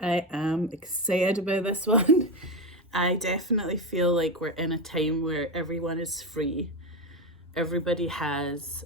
I am excited about this one. I definitely feel like we're in a time where everyone is free. Everybody has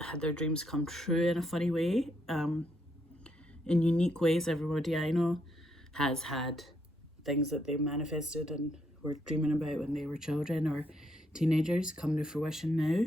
had their dreams come true in a funny way, in unique ways. Everybody I know has had things that they manifested and were dreaming about when they were children or teenagers come to fruition now.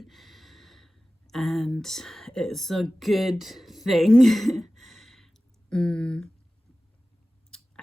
And it's a good thing.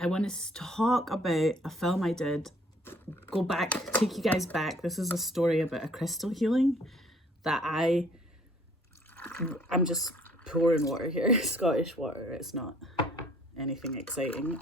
I want to talk about a film I did. Go back, take you guys back. This is a story about a crystal healing that I'm just pouring water here, Scottish water. It's not anything exciting.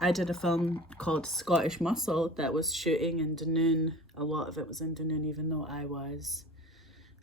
I did a film called Scottish Muscle that was shooting in Dunoon. A lot of it was in Dunoon, even though I was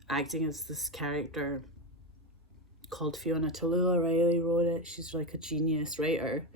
acting as this character called Fiona. Tallulah Riley wrote it. She's like a genius writer.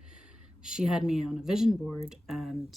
She had me on a vision board and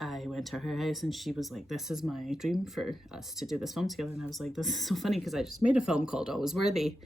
I went to her house and she was like, this is my dream for us to do this film together. And I was like, this is so funny because I just made a film called Always Worthy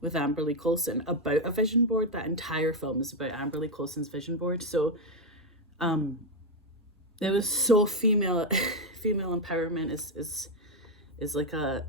with Amberly Coulson about a vision board. That entire film is about Amberly Coulson's vision board. So it was so female female empowerment is like a,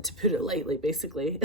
to put it lightly, basically.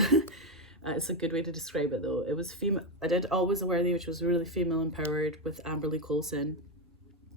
It's a good way to describe it, though. It was female. I did Always Worthy, which was really female empowered with Amberly Coulson,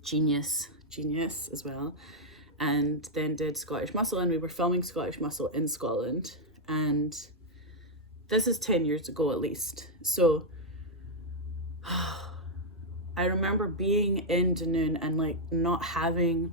genius as well, and then did Scottish Muscle, and we were filming Scottish Muscle in Scotland, and this is 10 years ago at least. So I remember being in Dunoon and like not having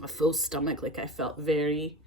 a full stomach. Like I felt very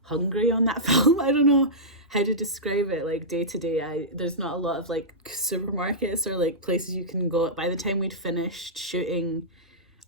hungry on that film. I don't know how to describe it. Like day to day, there's not a lot of like supermarkets or like places you can go. By the time we'd finished shooting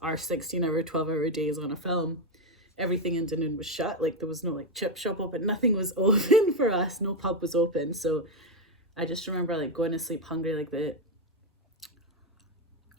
our 16-hour, 12-hour days on a film, everything in Dunoon was shut. Like there was no like chip shop open. Nothing was open for us. No pub was open. So I just remember like going to sleep hungry. Like it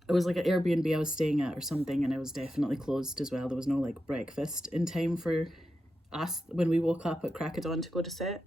was like an Airbnb I was staying at or something, and it was definitely closed as well. There was no like breakfast in time for us when we woke up at crack of dawn to go to set.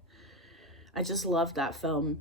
I just loved that film.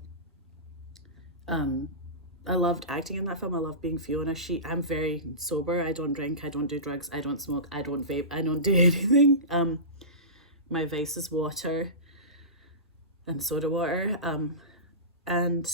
I loved acting in that film. I loved being Fiona. I'm very sober. I don't drink. I don't do drugs. I don't smoke. I don't vape. I don't do anything. My vice is water and soda water. And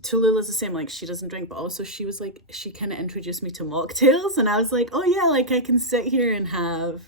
Tallulah's the same. Like she doesn't drink, but also she was like she kind of introduced me to mocktails, and I was like, oh yeah, like I can sit here and have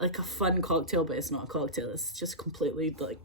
like a fun cocktail, but it's not a cocktail. It's just completely like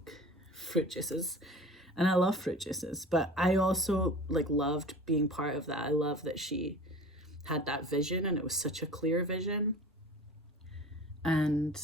fruit juices. And I love fruit juices, but I also like loved being part of that. I love that she had that vision and it was such a clear vision. And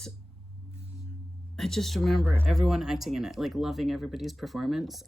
I just remember everyone acting in it, like loving everybody's performance.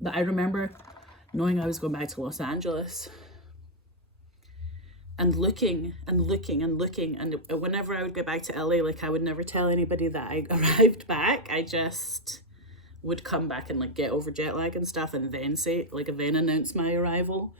But I remember knowing I was going back to Los Angeles and looking and looking and looking, and whenever I would get back to LA, like I would never tell anybody that I arrived back. I just would come back and like get over jet lag and stuff, and then say like then announce my arrival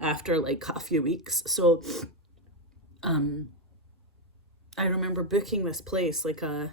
after like a few weeks. So I remember booking this place, like a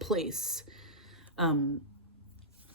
place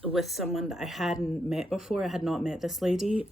with someone that I hadn't met before. I had not met this lady.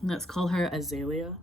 Let's call her Azalea.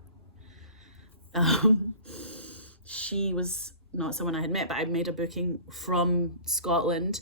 She was not someone I had met, but I made a booking from Scotland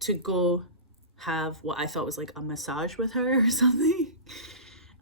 to go have what I thought was like a massage with her or something.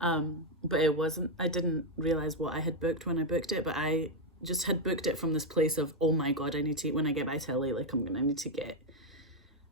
But it wasn't. I didn't realize what I had booked when I booked it, but I just had booked it from this place of, oh my god, I need to, when I get back to LA, like I need to get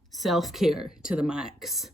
self-care to the max.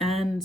And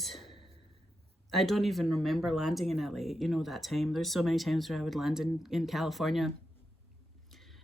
I don't even remember landing in LA, that time. There's so many times where I would land in California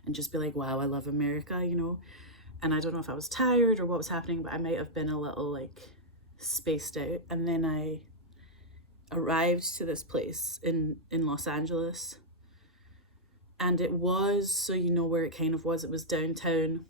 and just be like, wow, I love America, And I don't know if I was tired or what was happening, but I might have been a little like spaced out. And then I arrived to this place in Los Angeles. And it was, so you know where it kind of was, it was downtown.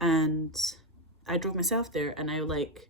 And I drove myself there, and I like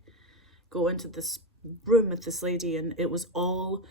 go into this room with this lady, and it was all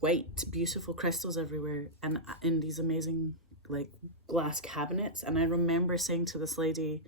white, beautiful crystals everywhere, and in these amazing like glass cabinets. And I remember saying to this lady,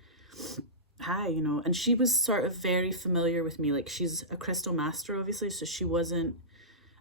hi, you know. And she was sort of very familiar with me. Like, she's a crystal master, obviously, so she wasn't,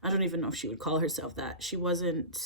I don't even know if she would call herself that. She wasn't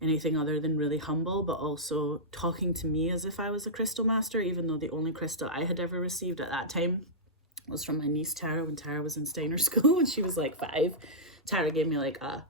anything other than really humble, but also talking to me as if I was a crystal master, even though the only crystal I had ever received at that time was from my niece Tara when Tara was in Steiner school when she was like 5. Tara gave me like a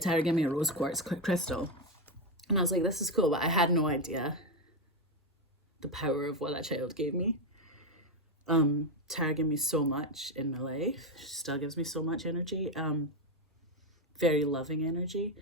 Tara gave me a rose quartz crystal. And I was like, this is cool, but I had no idea the power of what that child gave me. Tara gave me so much in my life. She still gives me so much energy. Very loving energy.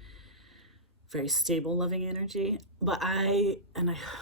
Very stable, loving energy. But I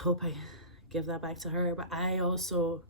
hope I give that back to her, but I also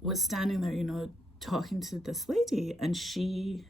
was standing there, you know, talking to this lady, and she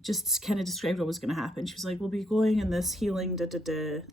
just kind of described what was going to happen. She was like, we'll be going in this healing,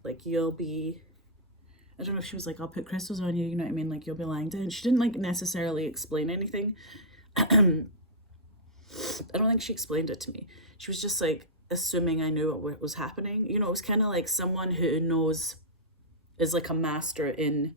like, you'll be, I don't know if she was like, I'll put crystals on you, you know what I mean? Like, you'll be lying down. She didn't like necessarily explain anything. I don't think she explained it to me. She was just like assuming I knew what was happening. You know, it was kind of like someone who knows, is like a master in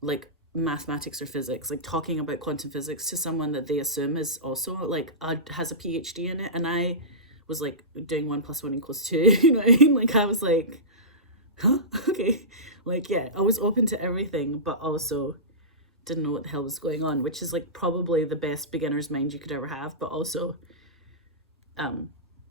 like mathematics or physics, like talking about quantum physics to someone that they assume is also like has a PhD in it. And I was like doing 1 + 1 = 2, you know what I mean? Like, I was like, huh, okay. Like, yeah, I was open to everything, but also didn't know what the hell was going on, which is like probably the best beginner's mind you could ever have, but also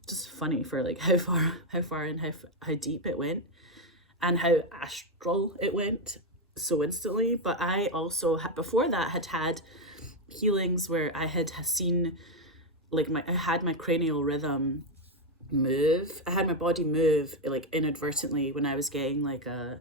just funny for like how far and how deep it went and how astral it went so instantly. But I also before that had healings where I had seen like I had my cranial rhythm move. I had my body move like inadvertently when I was getting like a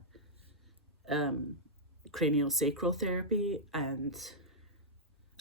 cranial sacral therapy, and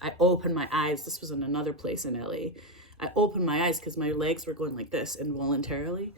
I opened my eyes. This was in another place in LA. I opened my eyes because my legs were going like this involuntarily.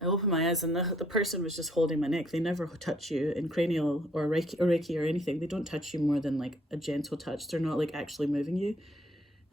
I opened my eyes, and the person was just holding my neck. They never touch you in cranial or Reiki or anything. They don't touch you more than like a gentle touch. They're not like actually moving you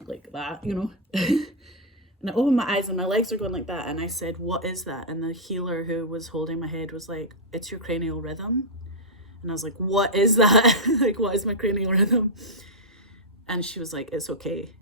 like that, you know. And I opened my eyes and my legs are going like that. And I said, what is that? And the healer who was holding my head was like, it's your cranial rhythm. And I was like, what is that? Like, what is my cranial rhythm? And she was like, it's okay.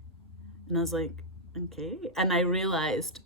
And I was like, okay. And I realized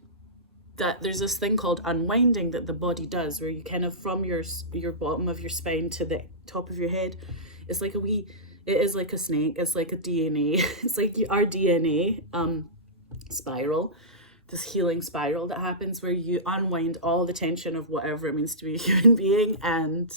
that there's this thing called unwinding that the body does, where you kind of from your bottom of your spine to the top of your head, it's like it is like a snake. It's like a DNA. It's like our DNA spiral, this healing spiral that happens where you unwind all the tension of whatever it means to be a human being, and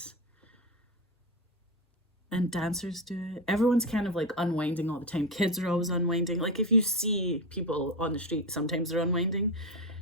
dancers do it. Everyone's kind of like unwinding all the time. Kids are always unwinding. Like, if you see people on the street, sometimes they're unwinding.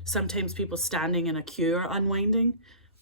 Sometimes people standing in a queue are unwinding,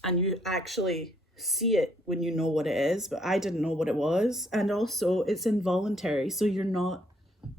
and you actually see it when you know what it is, but I didn't know what it was. And also it's involuntary, so you're not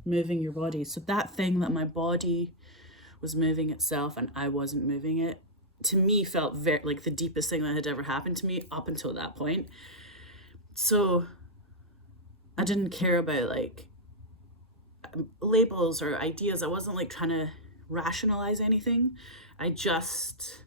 moving your body. So that thing that my body was moving itself and I wasn't moving it, to me felt very like the deepest thing that had ever happened to me up until that point. So I didn't care about like labels or ideas. I wasn't like trying to rationalize anything. I just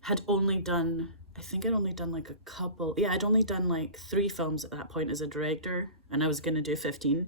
had only done, I think I'd only done like a couple. Yeah, I'd only done like 3 films at that point as a director, and I was going to do 15.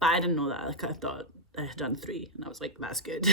But I didn't know that. Like, I thought I had done 3, and I was like, that's good.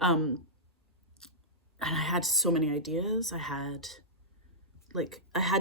And I had so many ideas. I had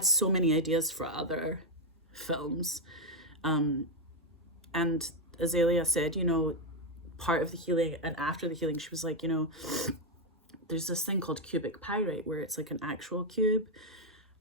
so many ideas for other films. And Azalea said, you know, part of the healing and after the healing, she was like, you know, there's this thing called cubic pyrite where it's like an actual cube.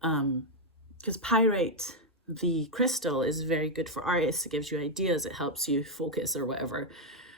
Because pyrite, the crystal, is very good for artists. It gives you ideas. It helps you focus or whatever,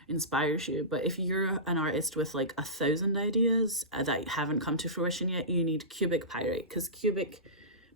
inspires you. But if you're an artist with like 1,000 ideas that haven't come to fruition yet, you need cubic pyrite, because cubic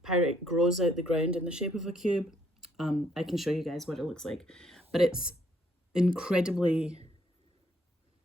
pyrite grows out the ground in the shape of a cube. I can show you guys what it looks like, but it's incredibly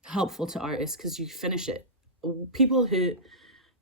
helpful to artists because you finish it. People who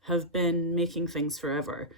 have been making things forever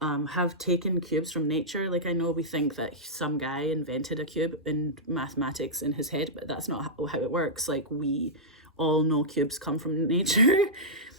have taken cubes from nature. Like, I know we think that some guy invented a cube in mathematics in his head, but that's not how it works. Like, we all know cubes come from nature.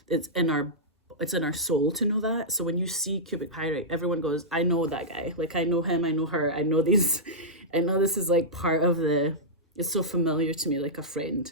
It's in our it's in our soul to know that. So when you see Cubic Pyrite, everyone goes, I know that guy. Like, I know him, I know her, I know these, I know this is like part of it's so familiar to me, like a friend.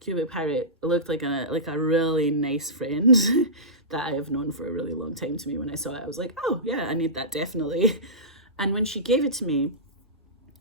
Cubic Pyrite looked like a really nice friend that I have known for a really long time to me. When I saw it, I was like, oh yeah, I need that definitely. And when she gave it to me,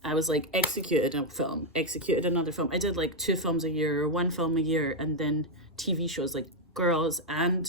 I was like, executed a film, executed another film. I did like 2 films a year or 1 film a year, and then TV shows like Girls and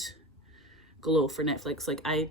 Glow for Netflix. Like, I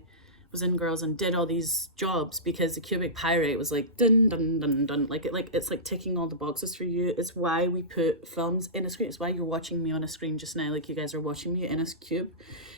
was in Girls and did all these jobs because the Cubic Pyrite was like dun dun dun dun, it's like ticking all the boxes for you. It's why we put films in a screen. It's why you're watching me on a screen just now, like you guys are watching me in a cube,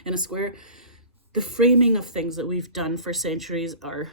in a square. The framing of things that we've done for centuries or,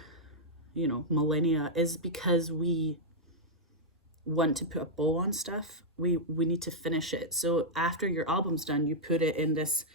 you know, millennia is because we want to put a bow on stuff. We need to finish it. So after your album's done, you put it in this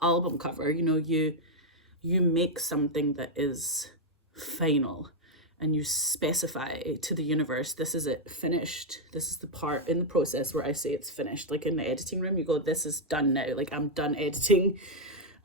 album cover. You know, you make something that is final, and you specify to the universe, this is it, finished. This is the part in the process where I say it's finished. Like in the editing room, you go, this is done now. Like, I'm done editing.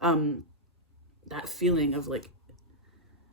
That feeling of like,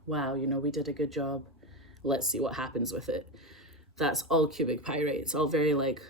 wow, you know, we did a good job. Let's see what happens with it. That's all Cubic Pyrite. It's all very like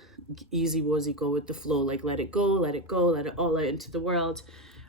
easy wozy, go with the flow, like let it go, let it go, let it all out into the world.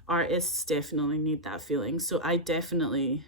Artists definitely need that feeling. So I definitely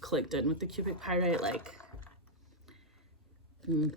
clicked in with the Cubic Pyrite, like I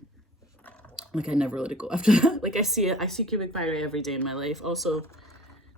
never let it go after that. Like I see Cubic Pyrite every day in my life. Also,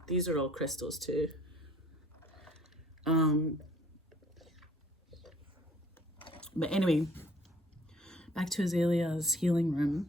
these are all crystals too. But anyway, back to Azalea's healing room.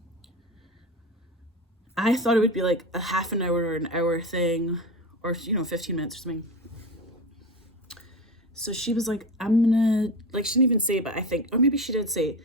I thought it would be like a half an hour or an hour thing, or, you know, 15 minutes or something. So she was like, I'm gonna, like, she didn't even say, but I think, or maybe she did say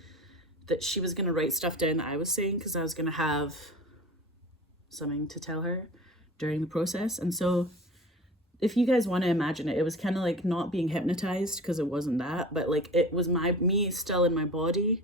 that she was gonna write stuff down that I was saying, because I was gonna have something to tell her during the process. And so if you guys want to imagine it, it was kind of like not being hypnotized, because it wasn't that, but like it was me still in my body,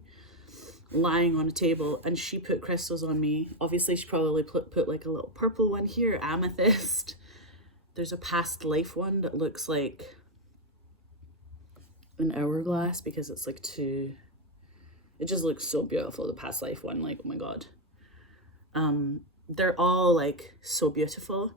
lying on a table, and she put crystals on me. Obviously she probably put like a little purple one here, amethyst. There's a past life one that looks like an hourglass, because it's like it just looks so beautiful, the past life one, like, oh my god. They're all like so beautiful.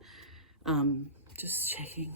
Just checking.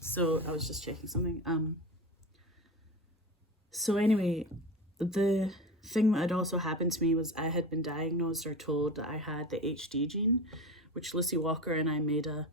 So I was just checking something. So anyway, the thing that had also happened to me was I had been diagnosed or told that I had the HD gene, which Lucy Walker and I made a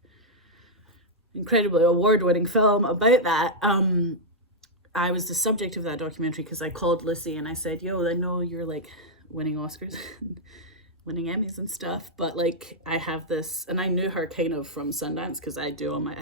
incredibly award-winning film about that. I was the subject of that documentary because I called Lucy and I said, yo, I know you're like winning Oscars, winning Emmys and stuff, but like I have this, and I knew her kind of from Sundance, because I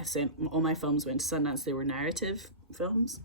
sent all my films went to Sundance. They were narrative films.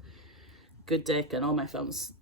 Good Dick and all my films,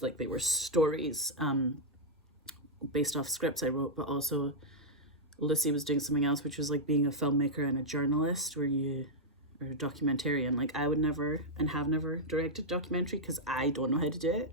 like they were stories based off scripts I wrote, but also Lucy was doing something else, which was like being a filmmaker and a journalist, or a documentarian. Like I would never and have never directed documentary because I don't know how to do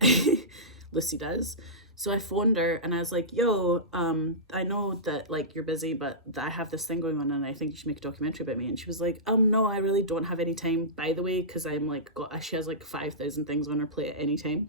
it. Lucy does. So I phoned her and I was like, yo, I know that like you're busy, but I have this thing going on and I think you should make a documentary about me. And she was like, no, I really don't have any time, by the way, because I'm like, she has like 5,000 things on her plate at any time.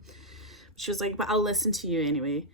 She was like, but I'll listen to you anyway.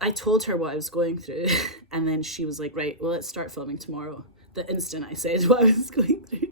I told her what I was going through, and then she was like, right, well, let's start filming tomorrow. The instant I said what I was going through.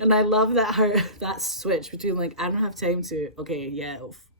And I love that switch between like, I don't have time to, okay, yeah,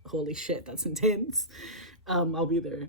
holy shit, that's intense. I'll be there.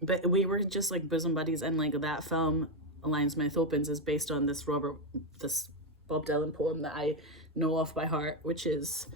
But we were just like bosom buddies, and like that film, A Lion's Mouth Opens, is based on this Bob Dylan poem that I know off by heart, which is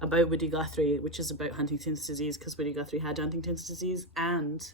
about Woody Guthrie, which is about Huntington's disease, because Woody Guthrie had Huntington's disease. And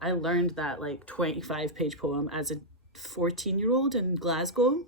I learned that like 25-page poem as a 14-year-old in Glasgow,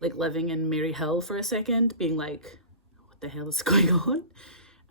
like living in Maryhill for a second, being like, what the hell is going on?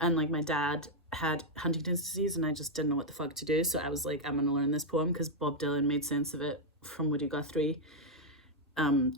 And like my dad had Huntington's disease and I just didn't know what the fuck to do. So I was like, I'm going to learn this poem because Bob Dylan made sense of it from Woody Guthrie,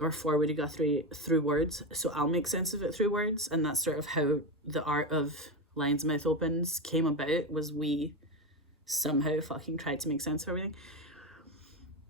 or for Woody Guthrie, through words. So I'll make sense of it through words. And that's sort of how the art of Lion's Mouth Opens came about, was we somehow fucking tried to make sense of everything.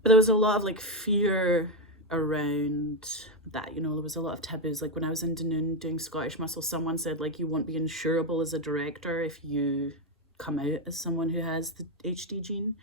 But there was a lot of like fear around that, you know, there was a lot of taboos. Like when I was in Dunoon doing Scottish Muscle, someone said like you won't be insurable as a director if you come out as someone who has the HD gene.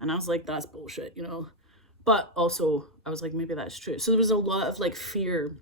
And I was like, that's bullshit, you know. But also I was like, maybe that's true. So there was a lot of like fear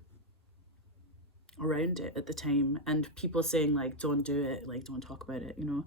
around it at the time, and people saying like, don't do it, like don't talk about it, you know.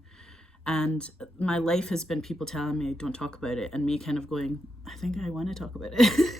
And my life has been people telling me don't talk about it, and me kind of going, I think I want to talk about it.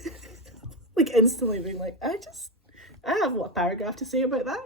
Like instantly being like, I have what paragraph to say about that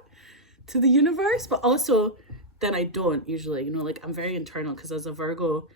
to the universe. But also then I don't usually, you know, like I'm very internal, because as a Virgo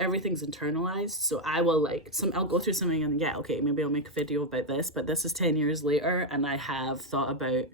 everything's internalized. So I will like I'll go through something and yeah, okay, maybe I'll make a video about this, but this is 10 years later and I have thought about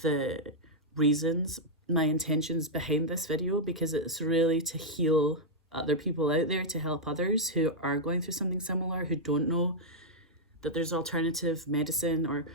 the reasons, my intentions behind this video, because it's really to heal other people out there, to help others who are going through something similar, who don't know that there's alternative medicine, or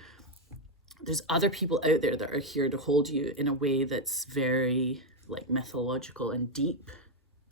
there's other people out there that are here to hold you in a way that's very like mythological and deep.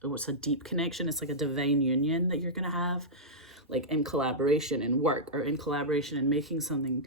It's a deep connection. It's like a divine union that you're gonna have, like in collaboration in work, or in collaboration in making something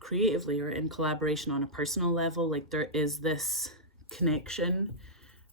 creatively, or in collaboration on a personal level. Like there is this connection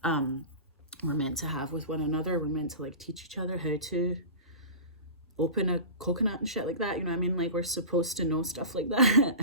we're meant to have with one another. We're meant to like teach each other how to open a coconut and shit like that, you know what I mean? Like we're supposed to know stuff like that.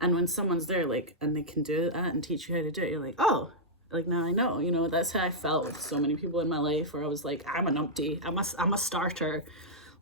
And when someone's there like and they can do that and teach you how to do it, you're like, oh, like now I know, you know. That's how I felt with so many people in my life, where I was like, I'm an umpty, I'm a starter,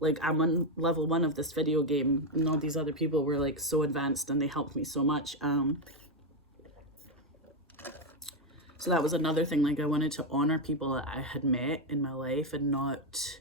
like I'm on level 1 of this video game, and all these other people were like so advanced and they helped me so much. So that was another thing, like I wanted to honor people that I had met in my life and not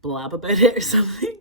blab about it or something.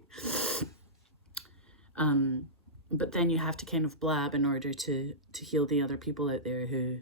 But then you have to kind of blab in order to heal the other people out there who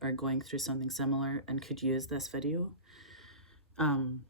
are going through something similar and could use this video. And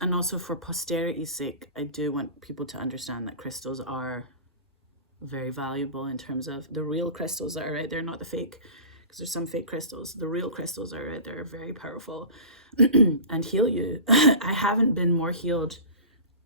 also for posterity's sake, I do want people to understand that crystals are very valuable in terms of the real crystals that are out there, not the fake, because there's some fake crystals. The real crystals are out there, are very powerful and heal you. I haven't been more healed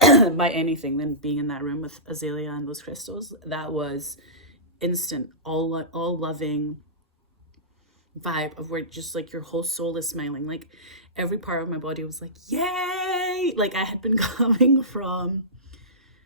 by anything than being in that room with Azalea and those crystals. That was instant, all loving vibe of where just like your whole soul is smiling. Like every part of my body was like, yay! Like I had been coming from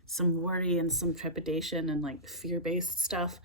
some worry and some trepidation and like fear-based stuff,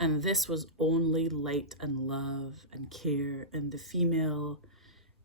and this was only light and love and care and the female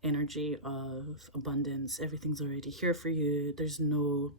energy of abundance. Everything's already here for you. There's no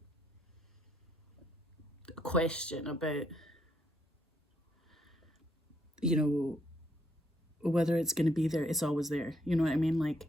question about, you know, whether it's going to be there. It's always there, you know what I mean? Like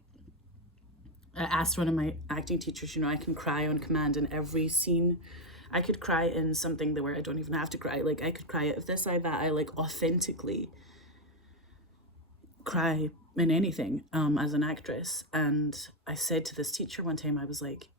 I asked one of my acting teachers, you know, I can cry on command in every scene. I could cry in something where I don't even have to cry. Like I could cry if this, I, that. I like authentically cry in anything as an actress. And I said to this teacher one time, I was like,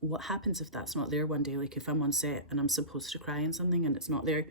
what happens if that's not there one day? Like if I'm on set and I'm supposed to cry in something and it's not there?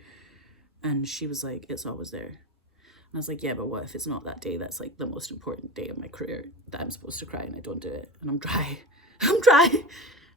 And she was like, it's always there. And I was like, yeah, but what if it's not that day? That's like the most important day of my career that I'm supposed to cry and I don't do it and I'm dry. I'm dry.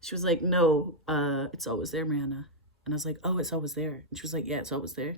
She was like, no, it's always there, Mariana. And I was like, oh, it's always there. And she was like, yeah, it's always there.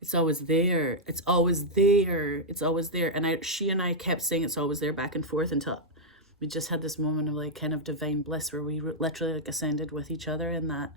It's always there. It's always there. It's always there. And she and I kept saying it's always there back and forth until we just had this moment of like kind of divine bliss where we literally like ascended with each other in that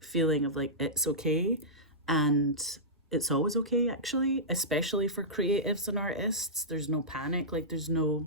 feeling of like, it's okay. And it's always okay, actually, especially for creatives and artists. There's no panic. Like there's no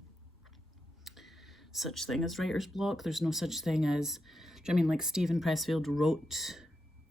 such thing as writer's block. There's no such thing as, I mean, like Stephen Pressfield wrote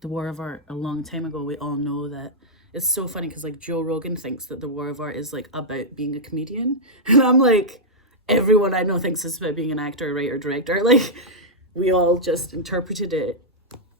The War of Art a long time ago. We all know that. It's so funny because like Joe Rogan thinks that The War of Art is like about being a comedian. And I'm like, everyone I know thinks it's about being an actor, writer, director. Like we all just interpreted it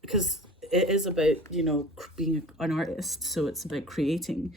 because it is about, you know, being an artist. So it's about creating,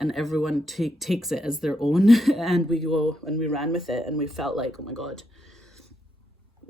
and everyone takes it as their own. And we go and we ran with it and we felt like, oh my God,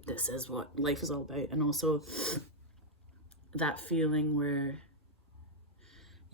this is what life is all about. And also that feeling where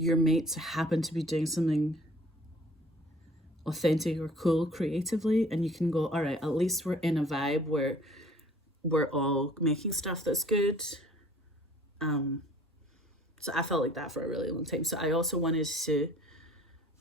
your mates happen to be doing something authentic or cool creatively, and you can go, all right, at least we're in a vibe where we're all making stuff that's good. So I felt like that for a really long time. So I also wanted to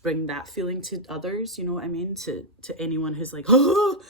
bring that feeling to others, you know what I mean? To anyone who's like, oh,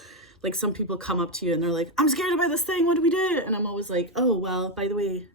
like some people come up to you and they're like, I'm scared about this thing, what do we do? And I'm always like, oh, well, by the way,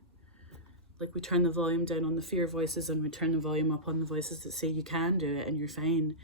like we turn the volume down on the fear voices and we turn the volume up on the voices that say you can do it and you're fine.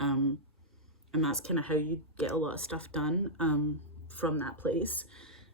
And that's kind of how you get a lot of stuff done from that place.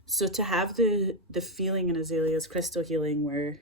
So to have the feeling in Azalea's crystal healing where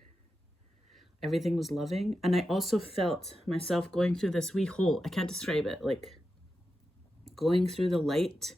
everything was loving, and I also felt myself going through this wee hole. I can't describe it, like going through the light.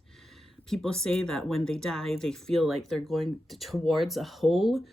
People say that when they die, they feel like they're going towards a hole,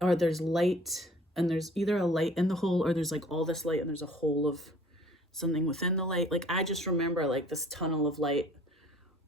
or there's light, and there's either a light in the hole, or there's like all this light and there's a hole of something within the light. Like I just remember like this tunnel of light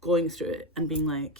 going through it and being like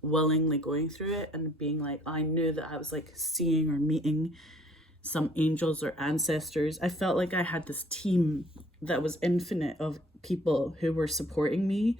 willingly going through it and being like, I knew that I was like seeing or meeting some angels or ancestors. I felt like I had this team that was infinite of people who were supporting me.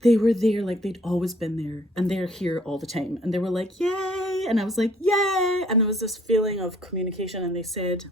They were there, like they'd always been there, and they're here all the time, and they were like, yay, and I was like, yay, and there was this feeling of communication. And they said,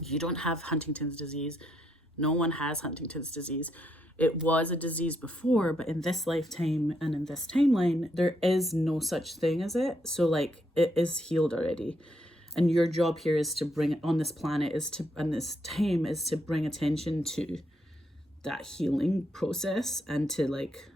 you don't have Huntington's disease. No one has Huntington's disease. It was a disease before, but in this lifetime and in this timeline, there is no such thing as it. So like it is healed already. And your job here is to bring it on this planet, is to, and this time is to bring attention to that healing process and to like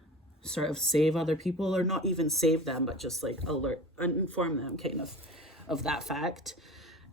sort of save other people, or not even save them, but just like alert and inform them kind of that fact.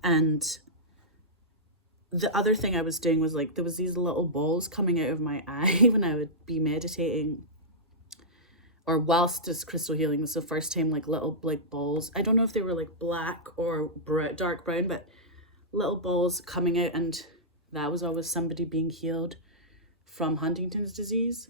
And the other thing I was doing was like, there was these little balls coming out of my eye when I would be meditating, or whilst this crystal healing was the first time, like little like balls. I don't know if they were like black or dark brown, but little balls coming out, and that was always somebody being healed from Huntington's disease.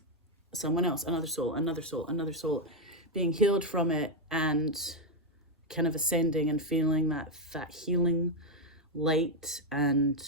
Someone else, another soul, another soul, another soul being healed from it, and kind of ascending and feeling that healing light. And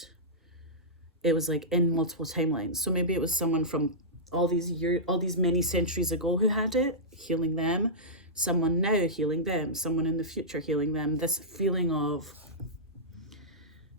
it was like in multiple timelines. So maybe it was someone from all these many centuries ago who had it, healing them, someone now healing them, someone in the future healing them. This feeling of,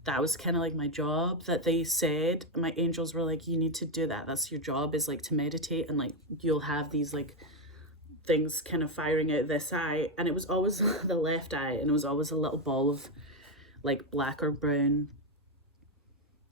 that was kind of like my job, that they said, my angels were like, you need to do that. That's your job, is like to meditate, and like you'll have these like things kind of firing out this eye. And it was always the left eye, and it was always a little ball of like black or brown.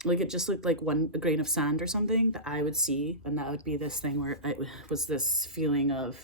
Like it just looked like a grain of sand or something that I would see. And that would be this thing where it was this feeling of,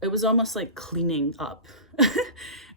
it was almost like cleaning up.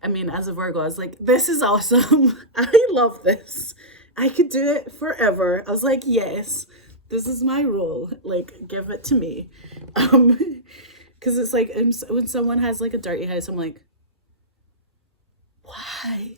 I mean, as a Virgo, I was like, this is awesome. I love this. I could do it forever. I was like, yes, this is my role. Like, give it to me. Because it's like, when someone has like a dirty house, I'm like, why?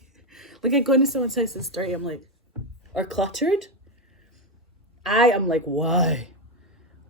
Like I go into someone's house that's dirty, I'm like, or cluttered, I am like, why?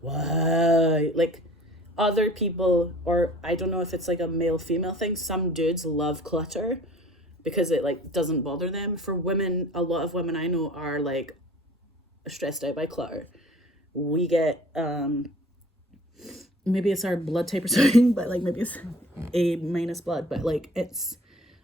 Like other people, or I don't know if it's like a male female thing, some dudes love clutter because it like doesn't bother them. For women, a lot of women I know are like stressed out by clutter. We get maybe it's our blood type or something, but like maybe it's A minus blood, but like it's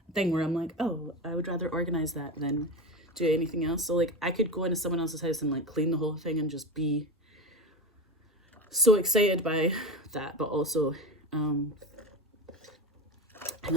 a thing where I'm like, oh, I would rather organize that than do anything else. So like I could go into someone else's house and like clean the whole thing and just be so excited by that. But also hang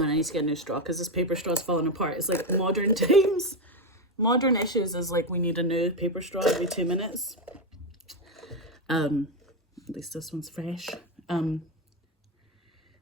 on, I need to get a new straw because this paper straw is falling apart. It's like modern times, modern issues is like we need a new paper straw every 2 minutes. At least this one's fresh.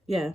Yeah,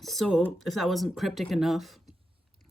so if that wasn't cryptic enough,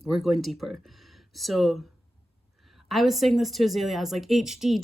we're going deeper. So I was saying this to Azalea. I was like, HD,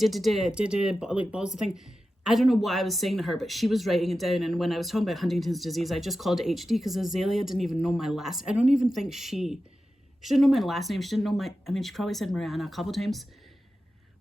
like balls of thing. I don't know what I was saying to her, but she was writing it down. And when I was talking about Huntington's disease, I just called it HD because Azalea didn't even know my last. I don't even think she didn't know my last name. She didn't know she probably said Mariana a couple times,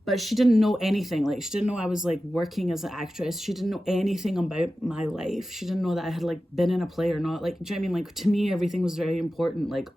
but she didn't know anything. Like she didn't know I was like working as an actress. She didn't know anything about my life. She didn't know that I had like been in a play or not. Like, do you know what I mean? Like to me, everything was very important. Like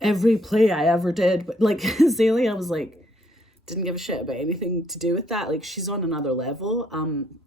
every play I ever did, but like Azalea was like, didn't give a shit about anything to do with that. Like she's on another level.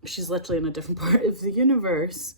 She's literally in a different part of the universe.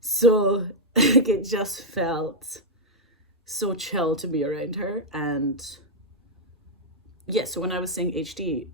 So like it just felt so chill to be around her. And yeah, so when I was saying HD,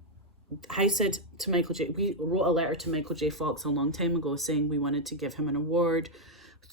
I said to Michael J, we wrote a letter to Michael J. Fox a long time ago saying we wanted to give him an award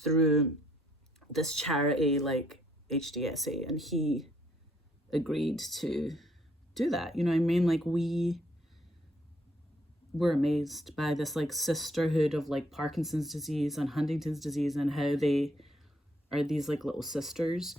through this charity like HDSA, and he agreed to do that. You know what I mean? Like, we were amazed by this like sisterhood of like Parkinson's disease and Huntington's disease, and how they are these like little sisters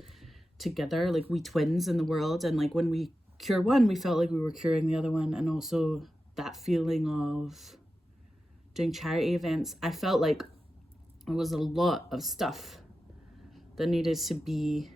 together, like we twins in the world. And like when we cure one, we felt like we were curing the other one. And also that feeling of doing charity events, I felt like it was a lot of stuff that needed to be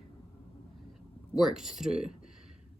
worked through,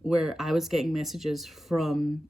where I was getting messages from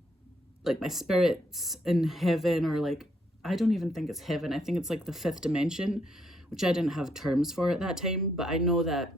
like my spirits in heaven, or like, I don't even think it's heaven, I think it's like the fifth dimension, which I didn't have terms for at that time, but I know that,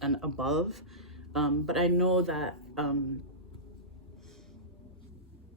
and above, but I know that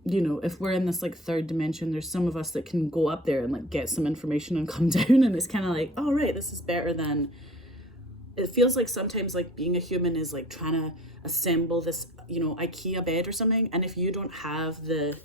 you know, if we're in this like third dimension, there's some of us that can go up there and like get some information and come down, and it's kind of like, oh right, this is better than, it feels like sometimes like being a human is like trying to assemble this, you know, IKEA bed or something, and if you don't have the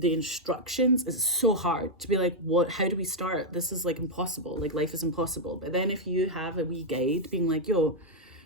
instructions, it's so hard to be like, what, how do we start? This is like impossible, like life is impossible. But then if you have a wee guide being like, yo,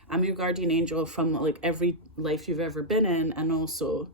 I'm your guardian angel from like every life you've ever been in, and also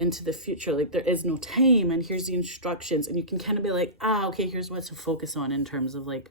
into the future, like there is no time, and here's the instructions, and you can kind of be like, okay, here's what to focus on in terms of like,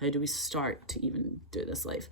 how do we start to even do this life?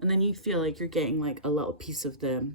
And then you feel like you're getting like a little piece of the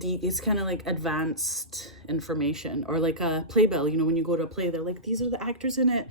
it's kind of like advanced information, or like a playbill. You know, when you go to a play, they're like, these are the actors in it,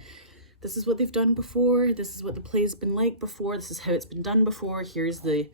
this is what they've done before, this is what the play's been like before, this is how it's been done before, here's the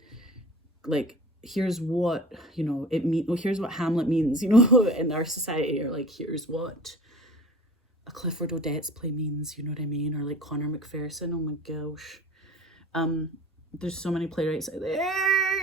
like, here's what, you know, it mean, here's what Hamlet means, you know, in our society, or like, here's what a Clifford Odets play means, you know what I mean? Or like Connor McPherson, oh my gosh. There's so many playwrights out there.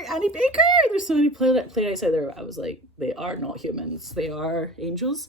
Annie Baker! There's so many playwrights out there. I was like, they are not humans. They are angels.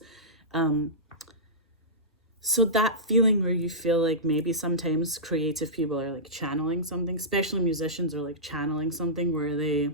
So that feeling where you feel like maybe sometimes creative people are like channeling something, especially musicians are like channeling something, where they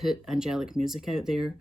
put angelic music out there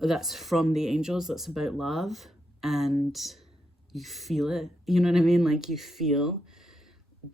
that's from the angels, that's about love, and you feel it. You know what I mean? Like, you feel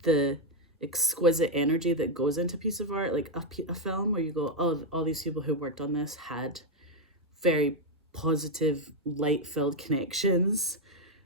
the exquisite energy that goes into a piece of art, like a film, where you go, oh, all these people who worked on this had very positive, light-filled connections.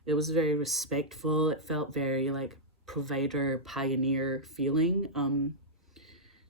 It was very respectful. It felt very like provider, pioneer feeling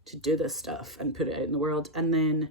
to do this stuff and put it out in the world, and then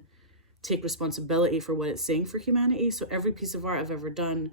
take responsibility for what it's saying for humanity. So every piece of art I've ever done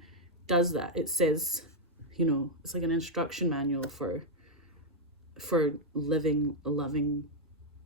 does that. It says, you know, it's like an instruction manual for living a loving,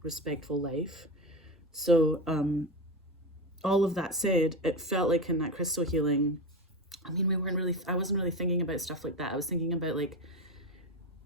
respectful life. So all of that said, it felt like in that crystal healing, I mean, I wasn't really thinking about stuff like that. I was thinking about like,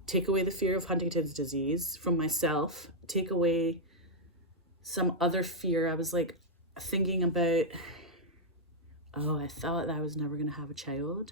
take away the fear of Huntington's disease from myself, take away some other fear. I was like thinking about, I thought that I was never going to have a child.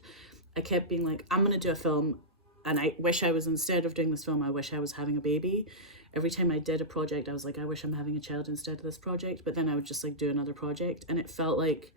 I kept being like, I'm going to do a film, and I wish I was, instead of doing this film, I wish I was having a baby. Every time I did a project, I was like, I wish I'm having a child instead of this project. But then I would just like do another project, and it felt like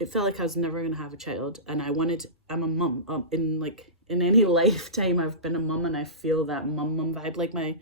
I was never going to have a child. And I'm a mum. In any lifetime, I've been a mum, and I feel that mum vibe. Like my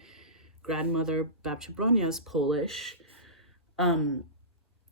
grandmother, Babcia Bronia, is Polish.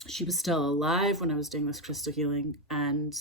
She was still alive when I was doing this crystal healing, and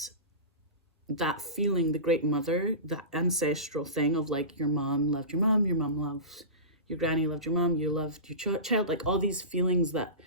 that feeling, the great mother, that ancestral thing of like, your mom loved your mom loved your granny, loved your mom, you loved your child, like all these feelings that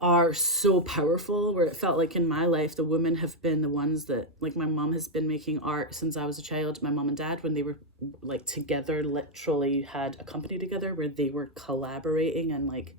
are so powerful, where it felt like in my life, the women have been the ones that, like, my mom has been making art since I was a child. My mom and dad, when they were like together, literally had a company together where they were collaborating and like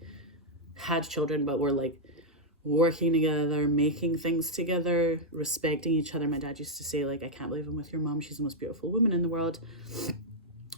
had children, but were like working together, making things together, respecting each other. My dad used to say, like, I can't believe I'm with your mom, she's the most beautiful woman in the world.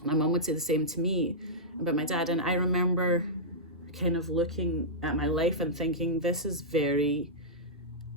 My mom would say the same to me about my dad. And I remember kind of looking at my life and thinking, this is very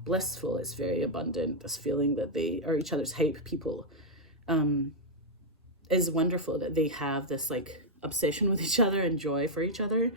blissful, it's very abundant, this feeling that they are each other's hype people. is wonderful that they have this like obsession with each other and joy for each other,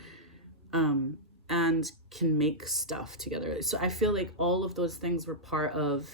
and can make stuff together. So I feel like all of those things were part of,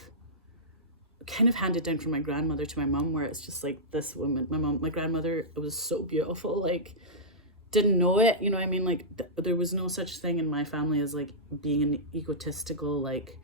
kind of handed down from my grandmother to my mom, where it's just like this woman, my grandmother, it was so beautiful, like didn't know it, you know what I mean, like there was no such thing in my family as like being an egotistical, like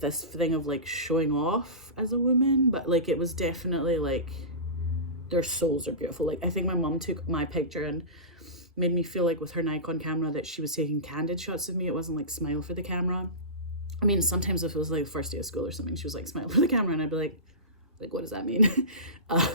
this thing of like showing off as a woman, but like it was definitely like their souls are beautiful. Like I think my mom took my picture and made me feel like with her Nikon camera that she was taking candid shots of me. It wasn't like smile for the camera. I mean, sometimes if it was like the first day of school or something, she was like smile for the camera, and I'd be like what does that mean?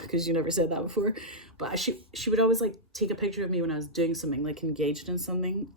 Because you never said that before. But she would always like take a picture of me when I was doing something, like engaged in something.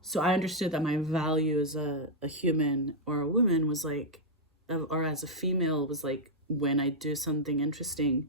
So I understood that my value as a human or a woman was like, or as a female was like, when I do something interesting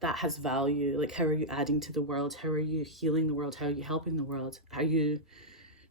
that has value, like how are you adding to the world? How are you healing the world? How are you helping the world? How you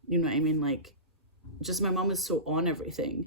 know what I mean? Like, just my mom was so on everything.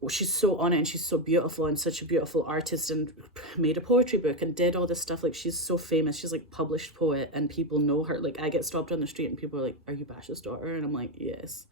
Well, she's so on it, and she's so beautiful and such a beautiful artist, and made a poetry book and did all this stuff. Like she's so famous. She's like published poet, and people know her. Like I get stopped on the street and people are like, "Are you Basha's daughter?" And I'm like, "Yes,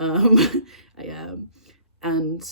I am." And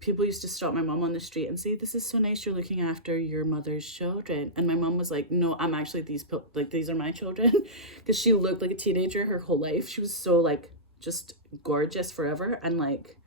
people used to stop my mom on the street and say, "This is so nice. You're looking after your mother's children." And my mom was like, "No, I'm actually these are my children," because she looked like a teenager her whole life. She was so like just gorgeous forever, and like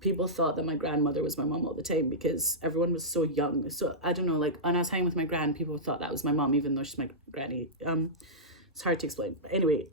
people thought that my grandmother was my mom all the time because everyone was so young. So I don't know, like when I was hanging with my gran, people thought that was my mom, even though she's my granny. It's hard to explain. But anyway,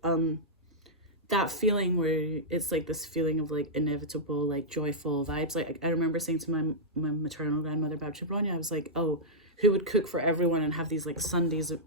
that feeling where it's like this feeling of like inevitable, like joyful vibes. Like I remember saying to my maternal grandmother, Babcia Bronya, I was like, oh, who would cook for everyone and have these like Sundays of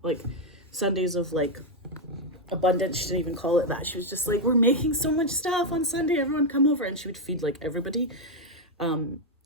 like abundance. She didn't even call it that. She was just like, we're making so much stuff on Sunday, everyone come over. And she would feed like everybody.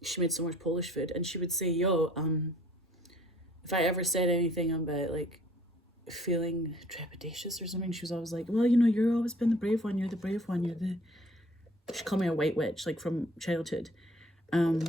She made so much Polish food, and she would say, yo, if I ever said anything about like feeling trepidatious or something, she was always like, well, you know, you're always been the brave one, you're the brave one, she called me a white witch, like from childhood. I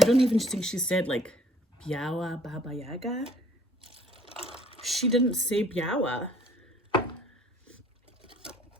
don't even think she said like Biała Baba Yaga. She didn't say Biała.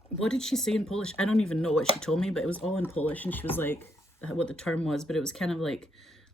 What did she say in Polish? I don't even know what she told me, but it was all in Polish, and she was like, what the term was, but it was kind of like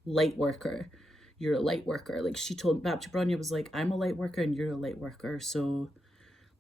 light worker. You're a light worker. Like she told Babcia Bronya was like, I'm a light worker and you're a light worker, so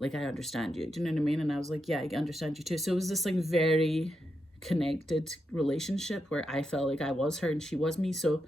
like I understand you. Do you know what I mean? And I was like, yeah, I understand you too. So it was this like very connected relationship where I felt like I was her and she was me. So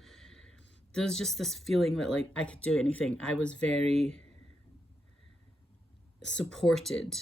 there was just this feeling that like I could do anything. I was very supported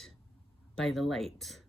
by the light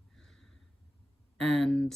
and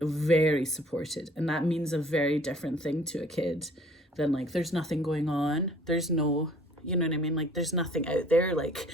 very supported, and that means a very different thing to a kid than like there's nothing going on, there's no, you know what I mean, like there's nothing out there, like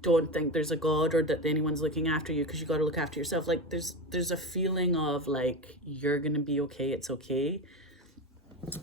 don't think there's a God or that anyone's looking after you, because you got to look after yourself. Like there's a feeling of like you're gonna be okay, it's okay,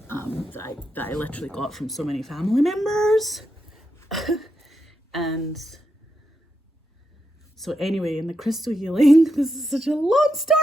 that I literally got from so many family members. And so anyway, in the crystal healing, this is such a long story.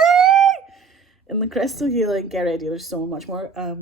In the crystal healing, get ready, there's so much more. I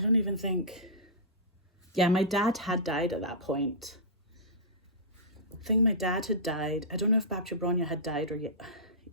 don't even think, yeah, my dad had died at that point. I think my dad had died. I don't know if Babcia Bronya had died or yet.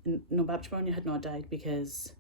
No, Babcia Bronya had not died because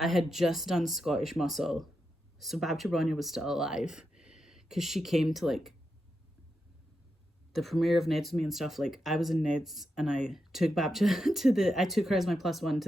I had just done Scottish Muscle. So Babcia Bronya was still alive because she came to like the premiere of Neds with me and stuff. Like I was in Neds and I took Babcia I took her as my +1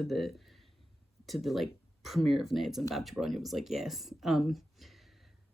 to the like premiere of Neds, and Babcia Bronya was like, yes.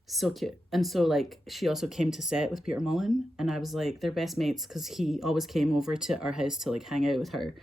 So cute. And so like she also came to set with Peter Mullen, and I was like, they're best mates, because he always came over to our house to like hang out with her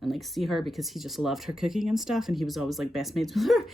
and like see her, because he just loved her cooking and stuff, and he was always like best mates with her.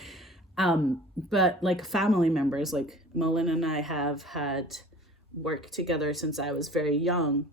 But like family members, like Mullen and I have had work together since I was very young.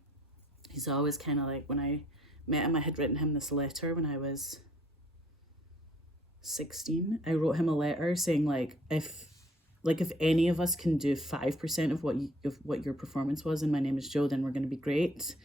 He's always kind of like, when I met him, I had written him this letter when I was 16. I wrote him a letter saying like, if any of us can do 5% of what your performance was in My Name is Joe, then we're going to be great.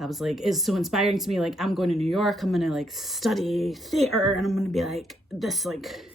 I was like, it's so inspiring to me. Like, I'm going to New York, I'm going to like study theater, and I'm going to be like this like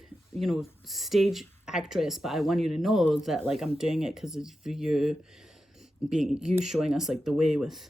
stage actress, but I want you to know that like I'm doing it because of you showing us like the way with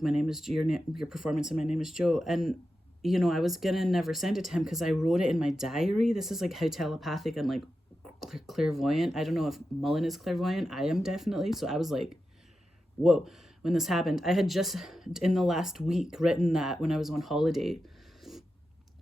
my name is your performance and my name is Joe. And I was gonna never send it to him because I wrote it in my diary. This is like how telepathic and like clairvoyant. I don't know if Mullen is clairvoyant. I am definitely. So I was like, whoa, when this happened. I had just in the last week written that when I was on holiday.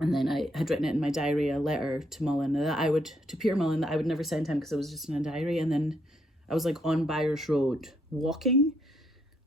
And then I had written it in my diary, a letter to Mullen to Peter Mullen, that I would never send him because it was just in a diary. And then I was like on Byers Road walking.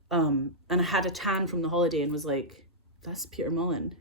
And I had a tan from the holiday and was like, that's Peter Mullen.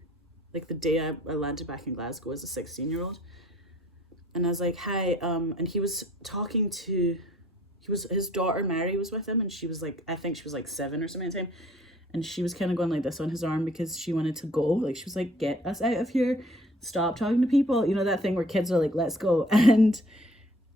Like the day I landed back in Glasgow as a 16-year-old. And I was like, hi. And he was talking to, his daughter Mary was with him. And she was like, I think she was like 7 or something at the time. And she was kind of going like this on his arm because she wanted to go. Like, she was like, get us out of here. Stop talking to people. That thing where kids are like, let's go. And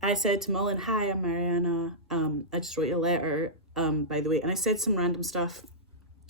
I said to Mullen, hi, I'm Mariana. I just wrote you a letter, by the way. And I said some random stuff.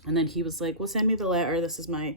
And then he was like, well, send me the letter. This is my...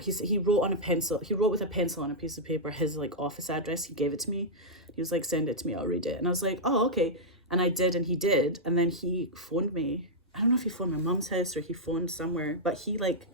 He wrote on a pencil. He wrote with a pencil on a piece of paper his like office address. He gave it to me. He was like, send it to me. I'll read it. And I was like, oh, okay. And I did, and he did. And then he phoned me. I don't know if he phoned my mum's house or he phoned somewhere, but he like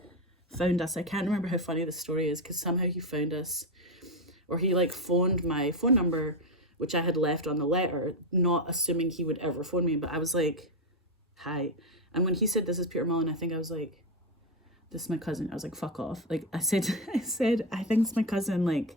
found us. I can't remember how funny the story is because somehow he found us, or he like phoned my phone number, which I had left on the letter, not assuming he would ever phone me. But I was like, hi. And when he said, this is Peter Mullen, I think I was like, this is my cousin. I was like, fuck off. Like I said, I think it's my cousin. Like,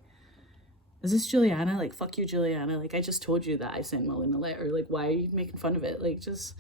is this Juliana? Like, fuck you, Juliana. Like, I just told you that I sent Mullen a letter. Like, why are you making fun of it? Like, just...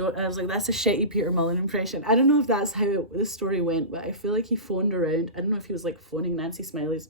I was like, that's a shitty Peter Mullen impression. I don't know if that's how the story went, but I feel like he phoned around. I don't know if he was like phoning Nancy Smiley's.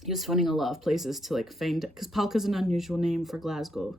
He was phoning a lot of places to like find it, because Palka's an unusual name for Glasgow.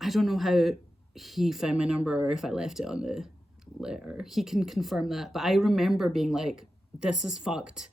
I don't know how he found my number or if I left it on the letter. He can confirm that. But I remember being like, this is fucked.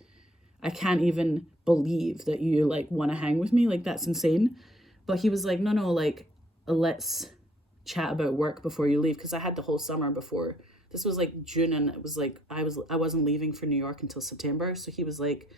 I can't even believe that you like want to hang with me. Like, that's insane. But he was like, no, like, let's chat about work before you leave, because I had the whole summer before. This was like June, and it was like I wasn't leaving for New York until September. So he was like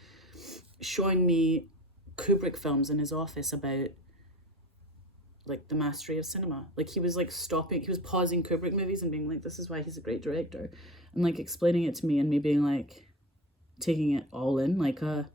showing me Kubrick films in his office about like the mastery of cinema. Like he was like he was pausing Kubrick movies and being like, this is why he's a great director, and like explaining it to me, and me being like taking it all in like a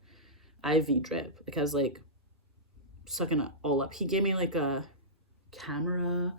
IV drip. Like I was like sucking it all up. He gave me like a camera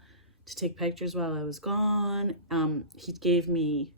to take pictures while I was gone. He gave me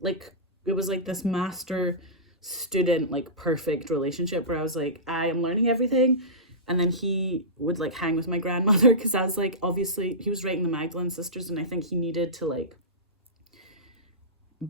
like, it was like this master student like perfect relationship where I was like, I am learning everything. And then he would like hang with my grandmother, because I was like, obviously he was writing the Magdalene Sisters, and I think he needed to like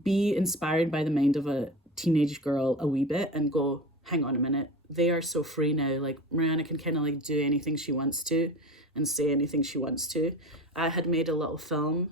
be inspired by the mind of a teenage girl a wee bit and go, hang on a minute, they are so free now. Like Mariana can kind of like do anything she wants to and say anything she wants to. I had made a little film.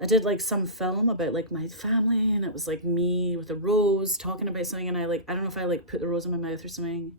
I did like some film about like my family, and it was like me with a rose talking about something, and I don't know if I like put the rose in my mouth or something.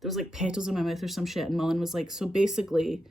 There was like petals in my mouth or some shit, and Mullen was like, so basically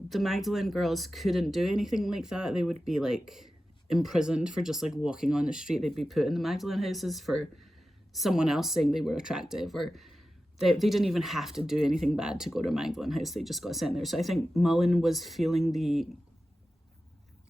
the Magdalene girls couldn't do anything like that. They would be like imprisoned for just like walking on the street. They'd be put in the Magdalene houses for someone else saying they were attractive, or they didn't even have to do anything bad to go to a Magdalene house. They just got sent there. So I think Mullen was feeling the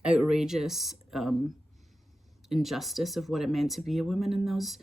outrageous injustice of what it meant to be a woman in those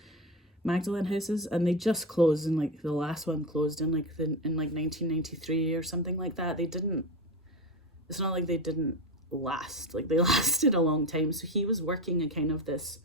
Magdalene houses, and they just closed, and like the last one closed in like 1993 or something like that. It's not like they didn't last, like they lasted a long time. So he was working in kind of this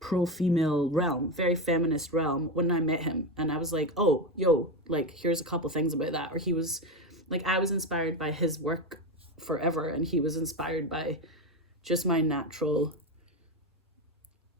pro-female realm, very feminist realm, when I met him, and I was like, oh, yo, like here's a couple things about that. Or he was like, I was inspired by his work forever, and he was inspired by just my natural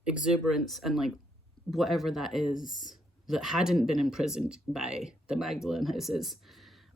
exuberance and like whatever that is that hadn't been imprisoned by the Magdalene houses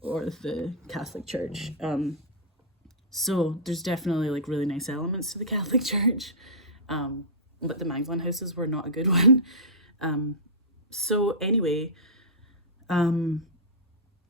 or the Catholic Church. So there's definitely like really nice elements to the Catholic Church, but the Magdalene houses were not a good one. So anyway,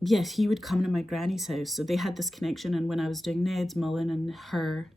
yes, he would come to my granny's house. So they had this connection, and when I was doing Ned's, Mullen and her,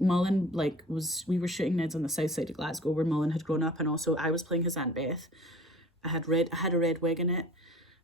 Mullen we were shooting Ned's on the south side of Glasgow where Mullen had grown up, and also I was playing his Aunt Beth. I had a red wig in it.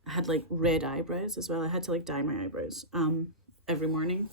I had like red eyebrows as well. I had to like dye my eyebrows every morning.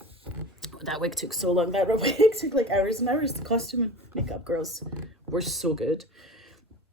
That wig took so long. That wig took like hours and hours. The costume and makeup girls were so good.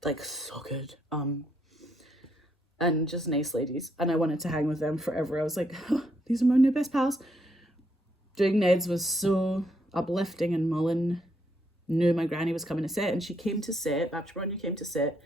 Like so good. And just nice ladies. And I wanted to hang with them forever. I was like, oh, these are my new best pals. Doing Ned's was so uplifting, and Mullen knew my granny was coming to set, and she came to set. Babs Bronya came to set.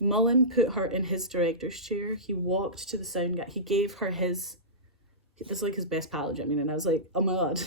Mullen put her in his director's chair. He walked to the sound guy. He gave her this is like his best pal, I mean, and I was like, oh my god.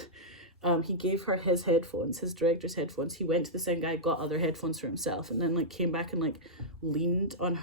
He gave her his headphones, his director's headphones. He went to the sound guy, got other headphones for himself, and then like came back and like leaned on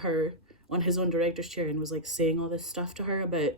his own director's chair and was like saying all this stuff to her about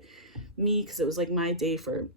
me, because it was like my day for, it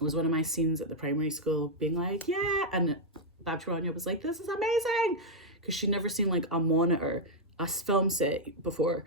was one of my scenes at the primary school, being like, yeah, and Babs Bronya was like, this is amazing, because she'd never seen like a monitor, a film set before.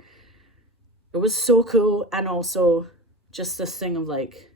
It was so cool. And also just this thing of like,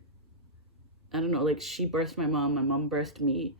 I don't know, like she birthed my mom birthed me,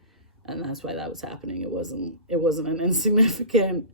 and that's why that was happening. It wasn't an insignificant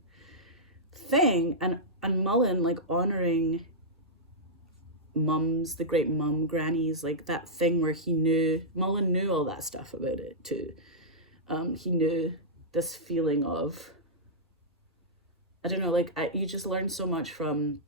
thing. And Mullen like honoring mums, the great mum grannies, like that thing where Mullen knew all that stuff about it too. He knew this feeling of, I don't know, like you just learn so much from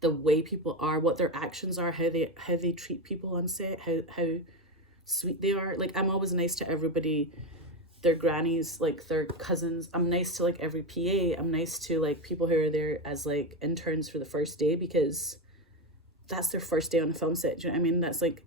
the way people are, what their actions are, how they treat people on set, how sweet they are. Like I'm always nice to everybody, their grannies, like their cousins. I'm nice to like every PA. I'm nice to like people who are there as like interns for the first day, because that's their first day on a film set. Do you know what I mean? That's like,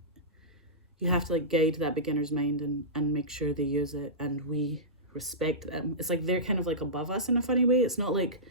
you have to like guide that beginner's mind and make sure they use it, and we respect them. It's like they're kind of like above us in a funny way. It's not like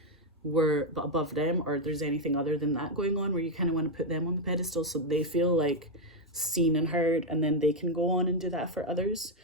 we're above them or there's anything other than that going on, where you kind of want to put them on the pedestal so they feel like seen and heard, and then they can go on and do that for others.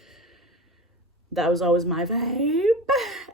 That was always my vibe.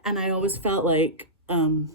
And I always felt like oh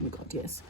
my god, yes,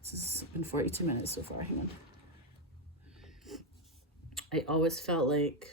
this has been 42 minutes so far. Hang on. I always felt like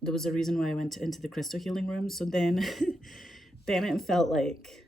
there was a reason why I went into the crystal healing room. So then it felt like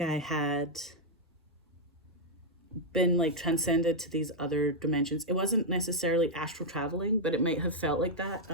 I had been like transcended to these other dimensions. It wasn't necessarily astral traveling, but it might have felt like that.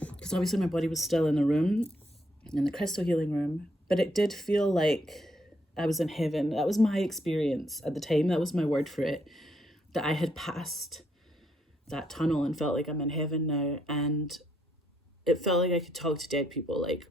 Because obviously my body was still in the room, in the crystal healing room, but it did feel like I was in heaven. That was my experience at the time. That was my word for it, that I had passed that tunnel and felt like I'm in heaven now. And it felt like I could talk to dead people. Like,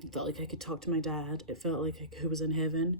it felt like I could talk to my dad. It felt like who was in heaven.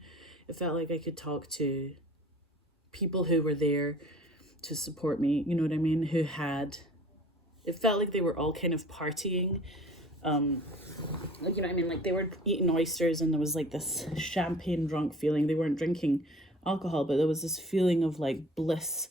It felt like I could talk to people who were there to support me, you know what I mean, it felt like they were all kind of partying. Like, you know what I mean, like they were eating oysters and there was like this champagne drunk feeling. They weren't drinking alcohol, but there was this feeling of like bliss,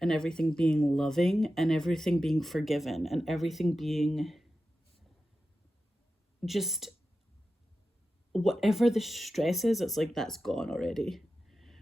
and everything being loving, and everything being forgiven, and everything being just, whatever the stress is, it's like that's gone already.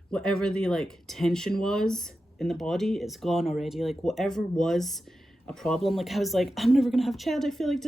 Whatever the like tension was in the body, it's gone already. Like whatever was a problem, like I was like, I'm never gonna have a child, I feel like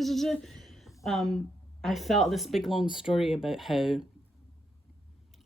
I felt this big long story about how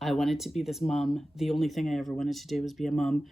I wanted to be this mom. The only thing I ever wanted to do was be a mom,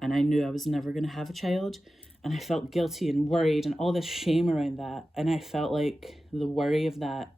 and I knew I was never going to have a child, and I felt guilty and worried and all this shame around that. And I felt like the worry of that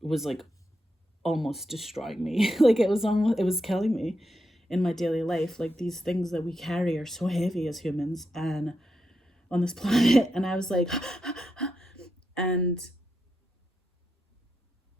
was like almost destroying me. Like it was killing me in my daily life. Like these things that we carry are so heavy as humans and on this planet. And I was like and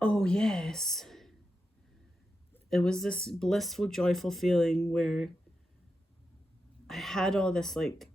oh yes, it was this blissful, joyful feeling where I had all this like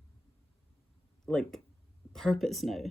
purpose now,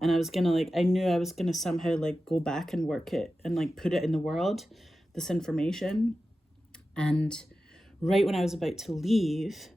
and I was gonna like, I knew I was gonna somehow like go back and work it and like put it in the world, this information. And right when I was about to leave,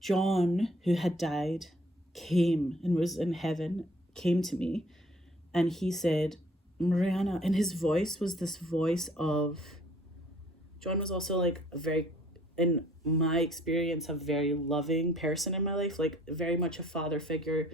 John, who had died, came and was in heaven, came to me, and he said, Mariana, and his voice was this voice of, John was also like a very in my experience, a very loving person in my life, like very much a father figure.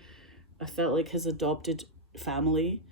I felt like his adopted family.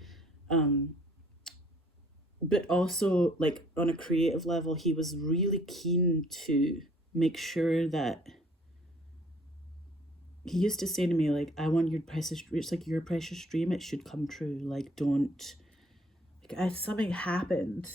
But also, like, on a creative level, he was really keen to make sure that he used to say to me, like, I want your precious, it's like your precious dream, it should come true. Like, don't, like, if something happened,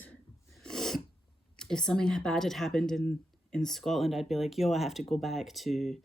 if something bad had happened in Scotland, I'd be like, yo, I have to go back to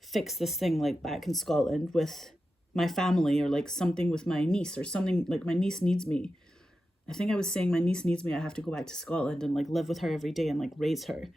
fix this thing, like, back in Scotland with my family, or like something with my niece, or something, like, my niece needs me. I think I was saying my niece needs me. I have to go back to Scotland and like live with her every day and like raise her.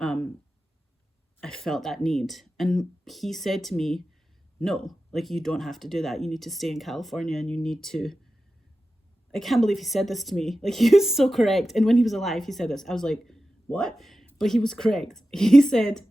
I felt that need. And he said to me, no, like, you don't have to do that. You need to stay in California, and you need to, I can't believe he said this to me. Like, he was so correct. And when he was alive, he said this. I was like, what? But he was correct. He said,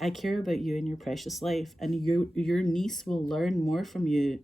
I care about you and your precious life, and your niece will learn more from you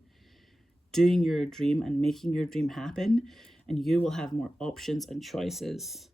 doing your dream and making your dream happen, and you will have more options and choices.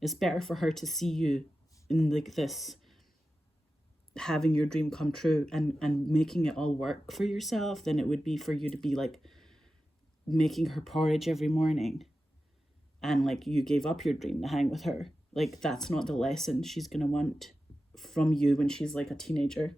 It's better for her to see you in like this, having your dream come true and making it all work for yourself, than it would be for you to be like making her porridge every morning, and like you gave up your dream to hang with her. Like, that's not the lesson she's gonna want from you when she's like a teenager.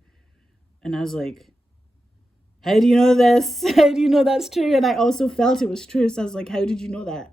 And I was like, how do you know this? How do you know that's true? And I also felt it was true. So I was like, how did you know that?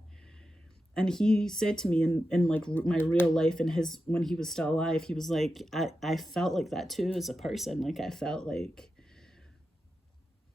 And he said to me in like my real life, and his, when he was still alive, he was like, I felt like that too as a person. Like, I felt like,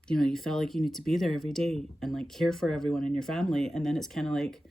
you know, you felt like you need to be there every day and like care for everyone in your family. And then it's kind of like,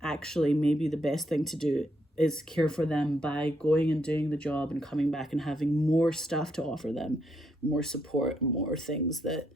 actually, maybe the best thing to do is care for them by going and doing the job and coming back and having more stuff to offer them, more support, more things that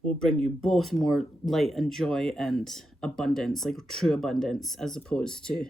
will bring you both more light and joy and abundance, like true abundance, as opposed to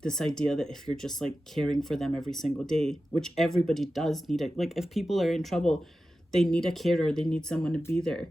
this idea that if you're just like caring for them every single day, which everybody does need it. Like, if people are in trouble, they need a carer, they need someone to be there.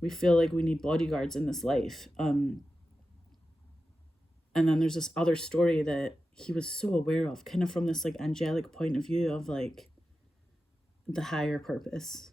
We feel like we need bodyguards in this life. And then there's this other story that he was so aware of, kind of from this like angelic point of view of like the higher purpose.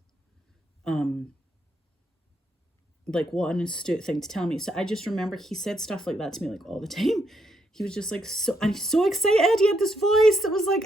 Like, what an astute thing to tell me. So I just remember he said stuff like that to me like all the time. He was just like so, and he's so excited. He had this voice that was like,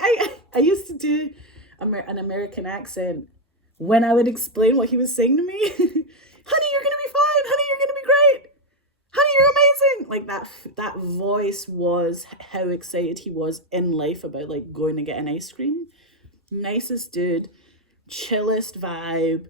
I used to do an American accent when I would explain what he was saying to me. Honey, you're gonna be fine. Honey, you're gonna be great. Honey, you're amazing. Like, that voice was how excited he was in life about like going to get an ice cream. Nicest dude, chillest vibe,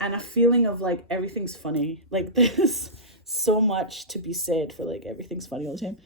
and a feeling of like everything's funny. Like, there's so much to be said for like everything's funny all the time.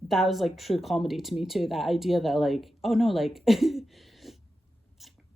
That was like true comedy to me too. That idea that like, oh no, like I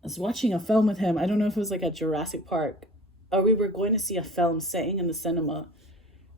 was watching a film with him. I don't know if it was like at Jurassic Park, or we were going to see a film sitting in the cinema.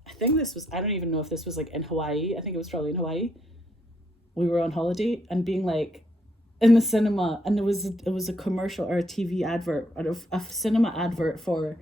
I think this was, I don't even know if this was like in Hawaii. I think it was probably in Hawaii. We were on holiday and being like in the cinema, and it was a commercial or a TV advert, or a cinema advert for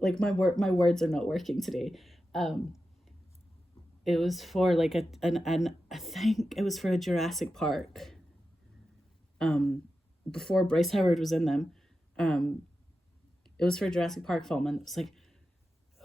like, my words are not working today. It was for like an I think it was for a Jurassic Park. Before Bryce Howard was in them. It was for a Jurassic Park film, and it was like,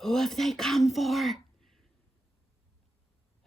who have they come for?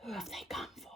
Who have they come for?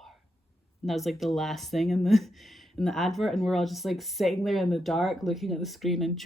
And that was like the last thing in the advert, and we're all just like sitting there in the dark looking at the screen, and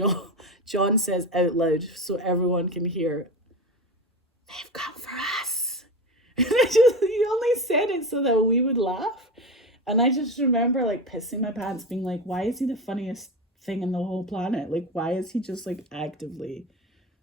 John says out loud so everyone can hear, they've come for us. And he only said it so that we would laugh. And I just remember like pissing my pants, being like, why is he the funniest thing in the whole planet? Like, why is he just like actively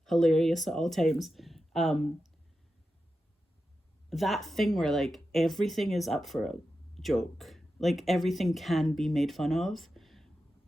hilarious at all times? That thing where like everything is up for a joke, like everything can be made fun of,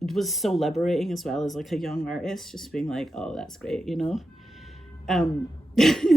it was so liberating, as well as like a young artist just being like, oh, that's great, you know. And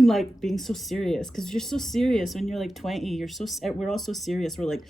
like being so serious, because you're so serious when you're like 20, we're all so serious, we're like,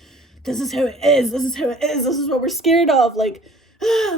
this is how it is, this is how it is, this is what we're scared of, like,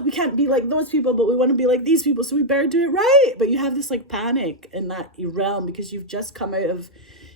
we can't be like those people, but we want to be like these people, so we better do it right. But you have this like panic in that realm, because you've just come out of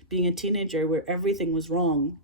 being a teenager where everything was wrong,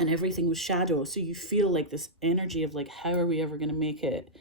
and everything was shadow. So you feel like this energy of like, how are we ever going to make it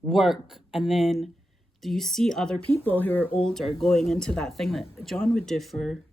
work? And then do you see other people who are older going into that thing that John would do for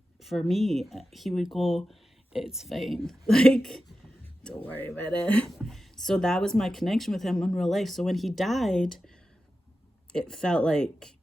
me? He would go, it's fine. Like, don't worry about it. So that was my connection with him in real life. So when he died, it felt like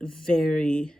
very,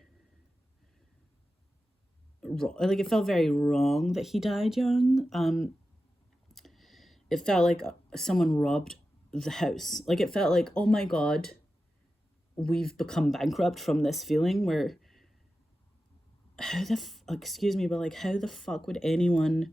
like it felt very wrong that he died young. It felt like someone robbed the house. Like it felt like, oh my God, we've become bankrupt from this feeling where excuse me, but like how the fuck would anyone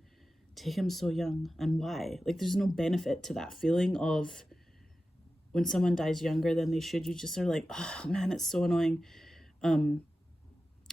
take him so young, and why? Like there's no benefit to that feeling of when someone dies younger than they should. You just are like, oh man, it's so annoying.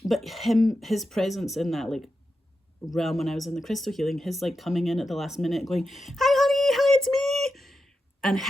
But his presence in that like realm when I was in the crystal healing, his like coming in at the last minute going, hi honey, hi, it's me. And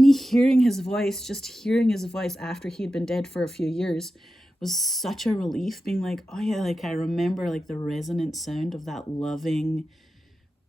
me hearing his voice, just hearing his voice after he'd been dead for a few years was such a relief, being like, oh yeah, like I remember like the resonant sound of that loving,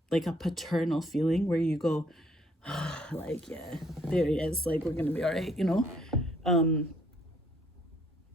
like a paternal feeling where you go, oh, like, yeah, there he is, like we're gonna be all right, you know?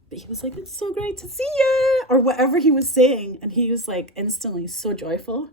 But he was like, it's so great to see you, or whatever he was saying. And he was like instantly so joyful.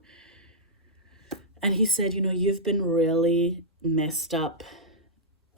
And he said, you know, you've been really messed up.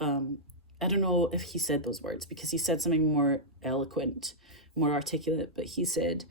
I don't know if he said those words because he said something more eloquent, more articulate, but he said,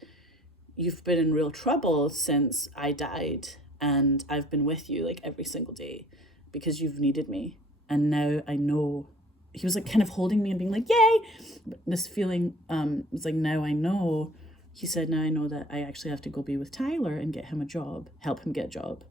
you've been in real trouble since I died, and I've been with you like every single day because you've needed me. And now I know. He was like kind of holding me and being like, yay. But this feeling was like, now I know. He said, now I know that I actually have to go be with Tyler and get him a job, help him get a job.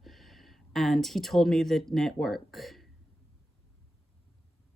And he told me the network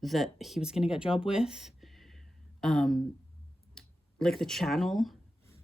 that he was going to get a job with, like the channel,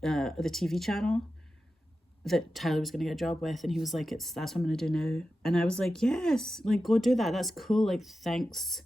the TV channel that Tyler was going to get a job with. And he was like, that's what I'm going to do now. And I was like, yes, like go do that. That's cool. Like, thanks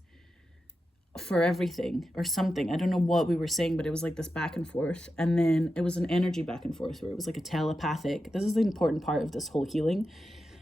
for everything or something. I don't know what we were saying, but it was like this back and forth. And then it was an energy back and forth where it was like a telepathic. This is the important part of this whole healing.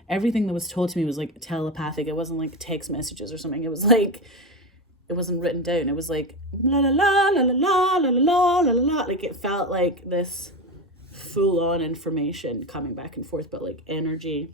Everything that was told to me was like telepathic. It wasn't like text messages or something. It was like, it wasn't written down. It was like la la la la la la la la la la la. Like it felt like this full on information coming back and forth, but like energy,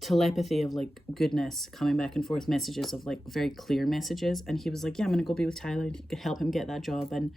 telepathy of like goodness coming back and forth, messages of like very clear messages. And he was like, yeah, I'm gonna go be with Tyler and he could help him get that job. And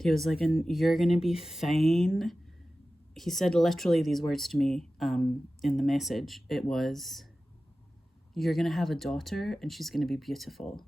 he was like, and you're gonna be fine. He said literally these words to me in the message. It was, you're gonna have a daughter and she's gonna be beautiful.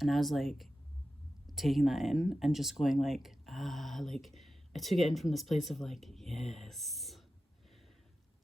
And I was like taking that in and just going like, like I took it in from this place of like, yes,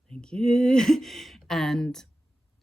thank you. And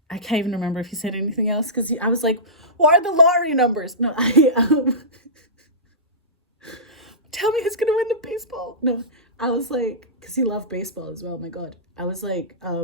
I can't even remember if he said anything else because I was like, what are the lottery numbers? No, tell me who's gonna win the baseball. No, I was like, because he loved baseball as well. Oh my God. I was like, I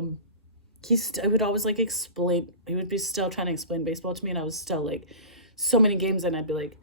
would always like explain, he would be still trying to explain baseball to me, and I was still like, so many games, and I'd be like,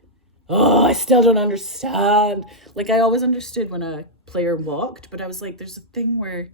oh, I still don't understand. Like I always understood when a player walked, but I was like, there's a thing where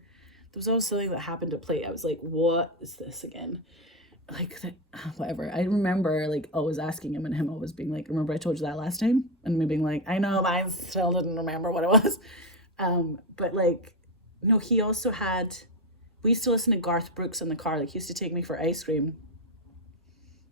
there was always something that happened to play. I was like, what is this again? Like whatever. I remember like always asking him and him always being like, remember I told you that last time? And me being like, I know, but I still didn't remember what it was. But like, no, he also had, we used to listen to Garth Brooks in the car. Like he used to take me for ice cream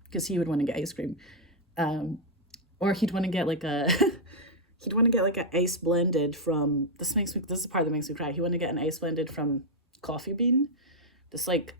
because he would want to get ice cream. Or he'd want to get like a, he'd want to get like an ice blended from, this is the part that makes me cry. He wanted to get an ice blended from Coffee Bean. This like,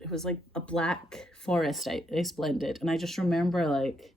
it was like a Black Forest ice blended. And I just remember like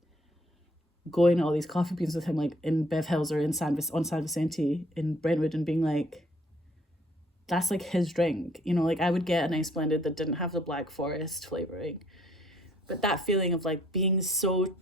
going to all these coffee beans with him, like in Bev Hills or in San Vicente in Brentwood, and being like, that's like his drink. You know, like I would get an ice blended that didn't have the Black Forest flavoring. But that feeling of like being so,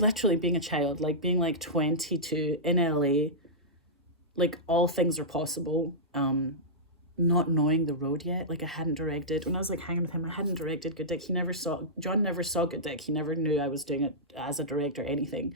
literally being a child, like being like 22 in LA, like all things are possible. Not knowing the road yet, like I hadn't directed. When I was like hanging with him, I hadn't directed Good Dick. John never saw Good Dick. He never knew I was doing it as a director or anything.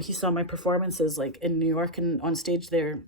He saw my performances like in New York and on stage there.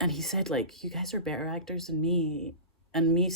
And he said, like, you guys are better actors than me. And me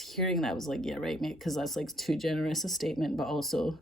hearing that was like, yeah, right, mate, because that's like too generous a statement, but also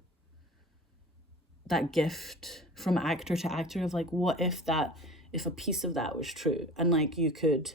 that gift from actor to actor of like, what if a piece of that was true, and like you could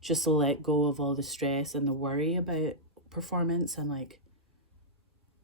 just let go of all the stress and the worry about performance, and like,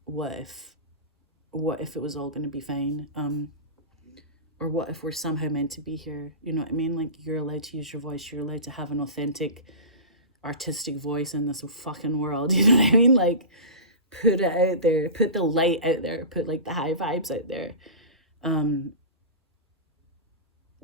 what if it was all going to be fine, or what if we're somehow meant to be here, you know what I mean? Like, you're allowed to use your voice, you're allowed to have an authentic artistic voice in this fucking world, you know what I mean? Like, put it out there, put the light out there, put like the high vibes out there.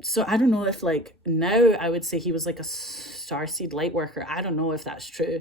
So I don't know if, like, now I would say he was like a starseed light worker. I don't know if that's true.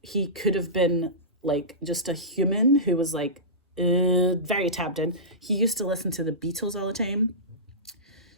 He could have been like just a human who was like very tapped in. He used to listen to the Beatles all the time,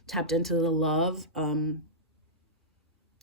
tapped into the love.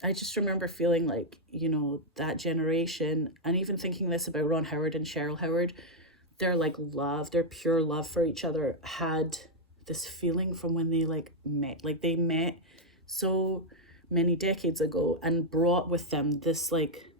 I just remember feeling like, you know, that generation, and even thinking this about Ron Howard and Cheryl Howard, their like love, their pure love for each other had this feeling from when they like met. Like, they met so many decades ago and brought with them this like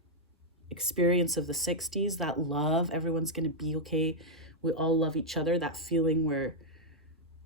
experience of the 60s, that love, everyone's gonna be okay, we all love each other, that feeling where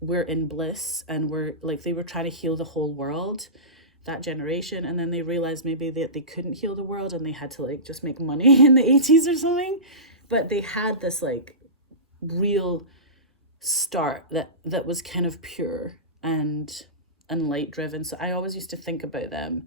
we're in bliss, and we're like, they were trying to heal the whole world, that generation. And then they realized maybe that they couldn't heal the world, and they had to like just make money in the 80s or something. But they had this like real start that was kind of pure and light driven. So I always used to think about them,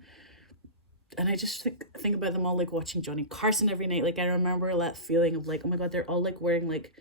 and I just think about them all like watching Johnny Carson every night. Like, I remember that feeling of like, oh my god, they're all like wearing like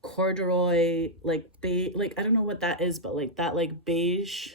corduroy, like like, I don't know what that is, but like that like beige,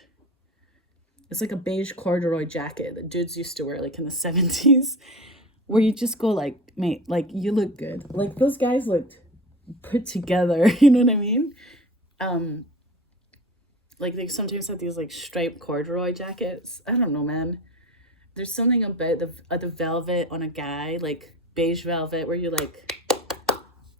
it's like a beige corduroy jacket that dudes used to wear like in the 70s, where you just go like, mate, like, you look good. Like, those guys looked put together, you know what I mean? Like, they sometimes have these like striped corduroy jackets. I don't know, man. There's something about the velvet on a guy, like beige velvet, where you like,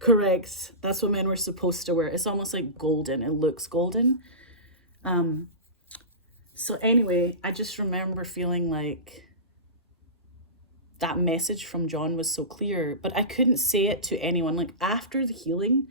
correct, that's what men were supposed to wear. It's almost like golden, it looks golden. So anyway, I just remember feeling like that message from John was so clear, but I couldn't say it to anyone. Like, after the healing,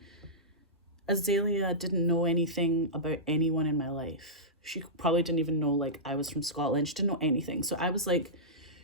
Azalea didn't know anything about anyone in my life. She probably didn't even know like I was from Scotland. She didn't know anything. So I was like,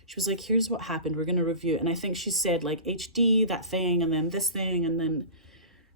she was like, here's what happened, we're gonna review it. And I think she said like HD, that thing, and then this thing, and then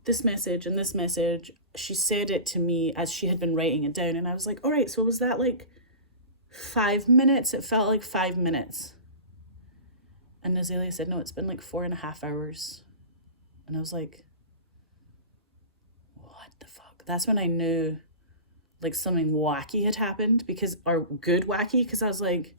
this message and this message. She said it to me as she had been writing it down, and I was like, all right, so was that like 5 minutes? It felt like 5 minutes. And Azalea said, no, it's been like 4.5 hours. And I was like, what the fuck? That's when I knew like something wacky had happened, or good wacky, because I was like,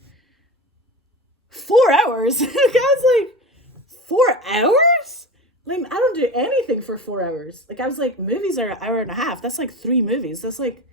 4 hours? Like, I was like, 4 hours? Like, I don't do anything for 4 hours. Like, I was like, movies are an hour and a half. That's like 3 movies. That's like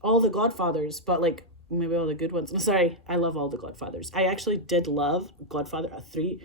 all the Godfathers, but like maybe all the good ones. Sorry, I love all the Godfathers. I actually did love Godfather 3.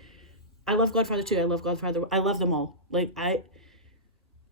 I love Godfather 2. I love Godfather. I love them all. Like,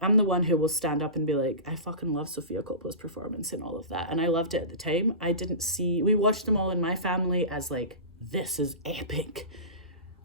I'm the one who will stand up and be like, I fucking love Sofia Coppola's performance and all of that. And I loved it at the time. We watched them all in my family as like, this is epic.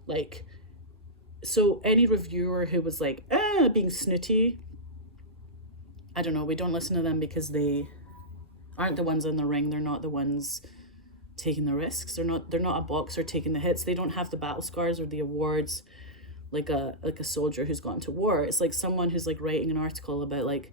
Like, so any reviewer who was like, being snooty, I don't know, we don't listen to them, because they aren't the ones in the ring. They're not the ones taking the risks. They're not a boxer taking the hits. They don't have the battle scars or the awards like a soldier who's gone to war. It's like someone who's like writing an article about like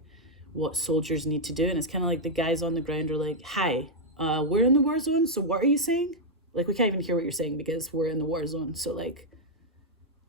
what soldiers need to do, and it's kind of like the guys on the ground are like, hi, we're in the war zone, so what are you saying? Like, we can't even hear what you're saying because we're in the war zone. So like,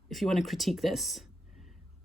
if you want to critique this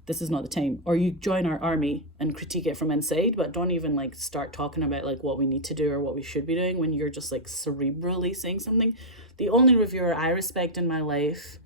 is not the time. Or you join our army and critique it from inside, but don't even like start talking about like what we need to do or what we should be doing when you're just like cerebrally saying something. The only reviewer I respect in my life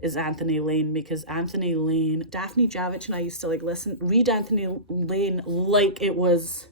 is Anthony Lane, because Anthony Lane, Daphne Javich and I used to like read Anthony Lane like it was,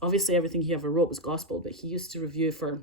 obviously everything he ever wrote was gospel, but he used to review for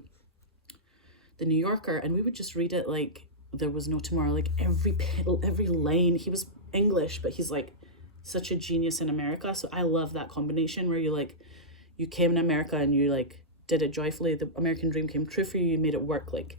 the New Yorker, and we would just read it like there was no tomorrow. Like, every line, he was English, but he's like such a genius in America. So I love that combination where you came in America and you like did it joyfully. The American dream came true for you. You made it work. Like,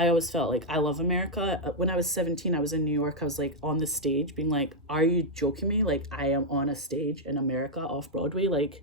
I always felt like I love America. When I was 17, I was in New York. I was like on the stage being like, are you joking me? Like, I am on a stage in America off Broadway. Like,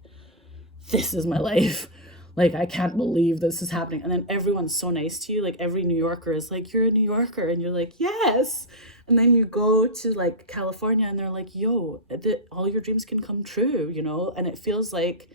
this is my life. Like, I can't believe this is happening. And then everyone's so nice to you. Like, every New Yorker is like, you're a New Yorker. And you're like, yes. And then you go to like California and they're like, yo, all your dreams can come true, you know? And it feels like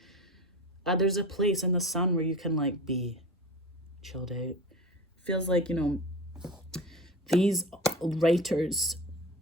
there's a place in the sun where you can like be chilled out. Feels like, you know, these writers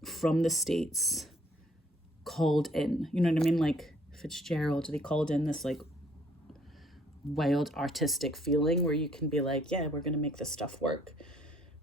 from the States called in, you know what I mean? Like Fitzgerald, they called in this like wild artistic feeling where you can be like, yeah, we're going to make this stuff work.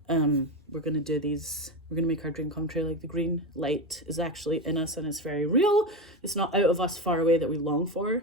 We're going to do these, we're going to make our dream come true. Like the green light is actually in us and it's very real. It's not out of us far away that we long for.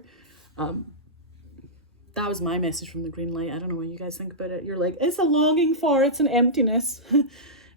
That was my message from the green light. I don't know what you guys think about it. You're like, it's a longing for, it's an emptiness.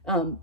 But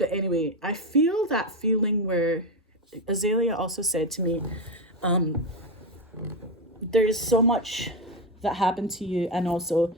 anyway, I feel that feeling where Azalea also said to me, there's so much that happened to you, and also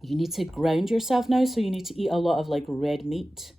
you need to ground yourself now, so you need to eat a lot of like red meat.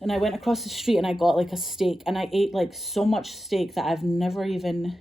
And I went across the street and I got like a steak, and I ate like so much steak that I've never even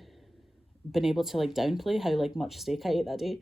been able to like downplay how like much steak I ate that day.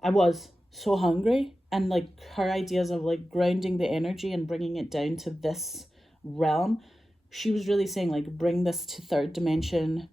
I was so hungry, and like her ideas of like grounding the energy and bringing it down to this realm, she was really saying like bring this to third dimension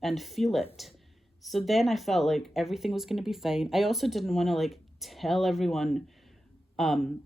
and feel it. So then I felt like everything was going to be fine. I also didn't want to like tell everyone I'm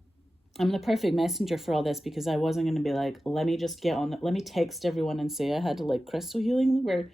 the perfect messenger for all this, because I wasn't going to be like, let me text everyone and say I had like crystal healing where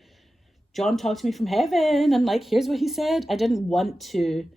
John talked to me from heaven and like, here's what he said. I didn't want to,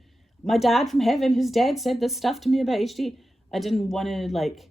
my dad from heaven, who's dead, said this stuff to me about HD. I didn't want to like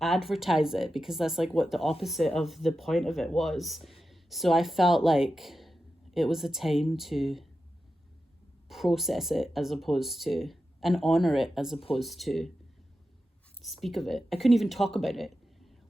advertise it, because that's like what the opposite of the point of it was. So I felt like it was a time to process it as opposed to, and honor it as opposed to speak of it. I couldn't even talk about it.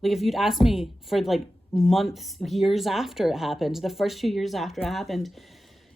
Like if you'd asked me for like months, years after it happened, the first few years after it happened,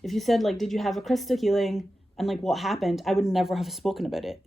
if you said like, did you have a crystal healing and like what happened, I would never have spoken about it.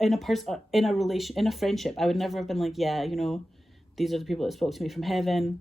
In a relation, in a friendship, I would never have been like, yeah, you know, these are the people that spoke to me from heaven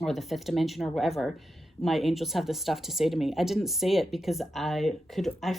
or the fifth dimension or whatever. My angels have this stuff to say to me. I didn't say it because I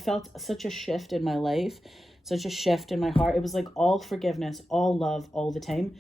felt such a shift in my life, such a shift in my heart. It was like all forgiveness, all love, all the time.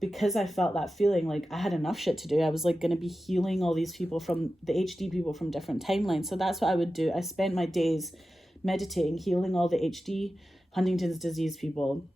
Because I felt that feeling like I had enough shit to do. I was like going to be healing all these people from the HD people from different timelines. So that's what I would do. I spent my days meditating, healing all the HD Huntington's disease people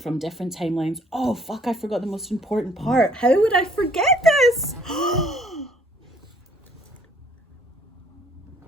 from different timelines. Oh, fuck, I forgot the most important part. How would I forget this?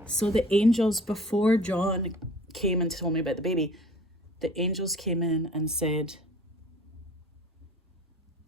So the angels, before John came and told me about the baby, the angels came in and said,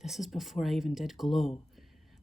this is before I even did Glow.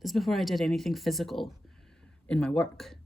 This is before I did anything physical in my work,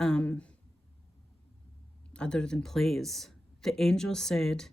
other than plays. The angels said,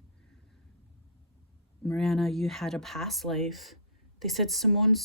Mariana, you had a past life. They said, Simone.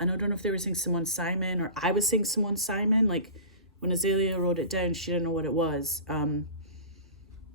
And I don't know if they were saying Simone Simon or I was saying Simone Simon. Like when Azalea wrote it down, she didn't know what it was.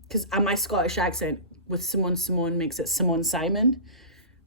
Because my Scottish accent with Simone makes it Simone Simon.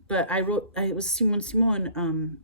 But it was Simone.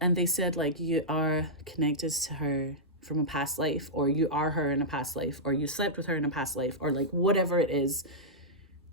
And they said like you are connected to her from a past life, or you are her in a past life, or you slept with her in a past life, or like whatever it is.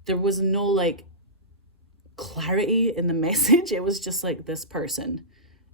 There was no like clarity in the message. It was just like, this person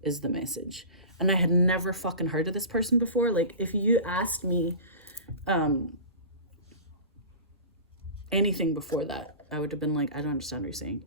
is the message. And I had never fucking heard of this person before. Like if you asked me anything before that, I would have been like, I don't understand what you're saying.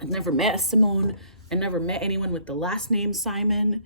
I'd never met a Simone. I never met anyone with the last name Simon.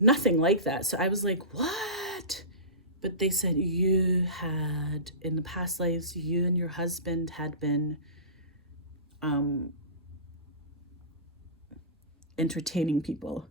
Nothing like that. So I was like, what? But they said you had, in the past lives, you and your husband had been entertaining people.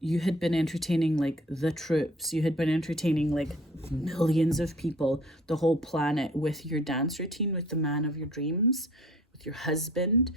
You had been entertaining like the troops. You had been entertaining like millions of people, the whole planet, with your dance routine, with the man of your dreams, with your husband.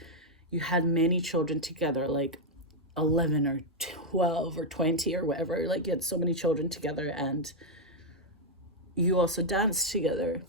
You had many children together, like 11 or 12 or 20 or whatever. Like, you had so many children together, and you also danced together.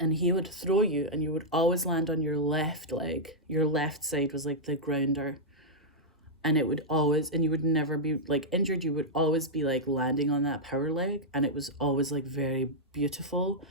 And he would throw you, and you would always land on your left leg. Your left side was like the grounder. And it would always, and you would never be like injured. You would always be like landing on that power leg. And it was always like very beautiful.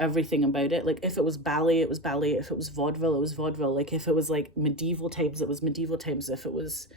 Everything about it. Like, if it was ballet, it was ballet. If it was vaudeville, it was vaudeville. Like, if it was like medieval times, it was medieval times. If it was,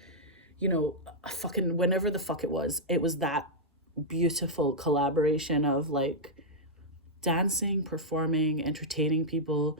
you know, fucking whenever the fuck it was that beautiful collaboration of like dancing, performing, entertaining people,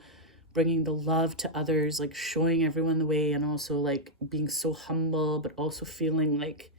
bringing the love to others, like showing everyone the way, and also like being so humble, but also feeling like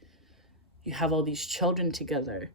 you have all these children together.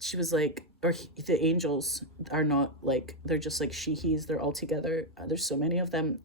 She was like, the angels are not like, they're just like he's, they're all together. There's so many of them.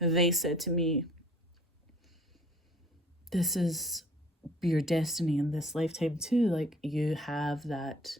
They said to me, this is your destiny in this lifetime too. Like, you have that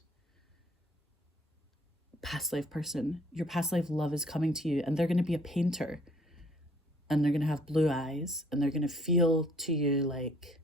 past life person. Your past life love is coming to you, and they're going to be a painter, and they're going to have blue eyes, and they're going to feel to you like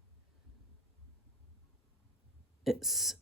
it's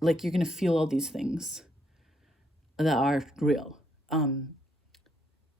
like you're going to feel all these things that are real. And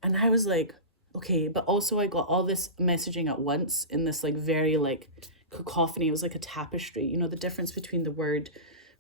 I was like, okay, but also I got all this messaging at once in this like very like cacophony. It was like a tapestry. You know, the difference between the word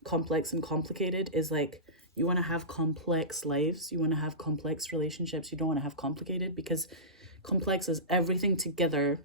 complex and complicated is like, you want to have complex lives, you want to have complex relationships, you don't want to have complicated, because complex is everything together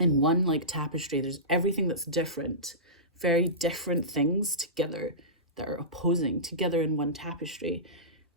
in one like tapestry. There's everything that's different, very different things together that are opposing together in one tapestry,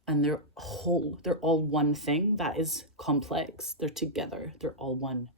and they're whole, they're all one thing. That is complex. They're together, they're all one.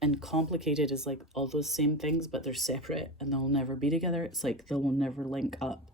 And complicated is like all those same things, but they're separate and they'll never be together. It's like they will never link up,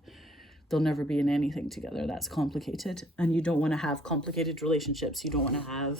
they'll never be in anything together. That's complicated. And you don't want to have complicated relationships, you don't want to have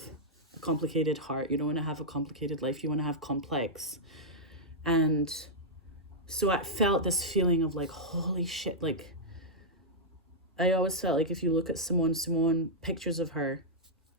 a complicated heart, you don't want to have a complicated life, you want to have complex. And so I felt this feeling of like, holy shit. Like, I always felt like if you look at Simone, pictures of her,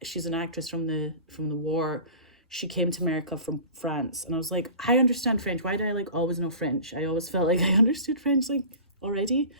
she's an actress from the war. She came to America from France, and I was like, I understand French. Why do I like always know French? I always felt like I understood French like already.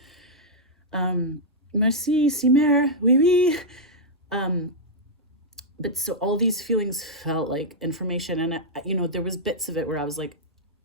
Merci, si mère, oui, oui. But so all these feelings felt like information, and you know, there was bits of it where I was like,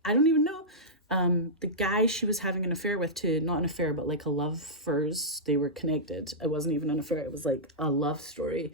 I don't even know. The guy she was having an affair with too, not an affair, but like a lovers, they were connected. It wasn't even an affair, it was like a love story.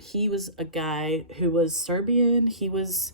He was a guy who was Serbian. He was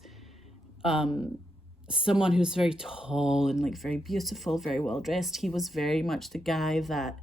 someone who's very tall and like very beautiful, very well dressed. He was very much the guy that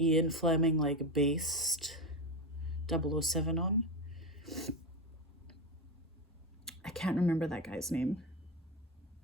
Ian Fleming like based 007 on. I can't remember that guy's name.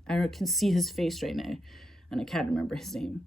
I can see his face right now, and I can't remember his name.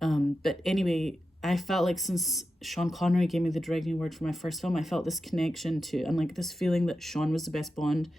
But anyway, I felt like since Sean Connery gave me the directing award for my first film, I felt this connection to, and like this feeling that Sean was the best Bond,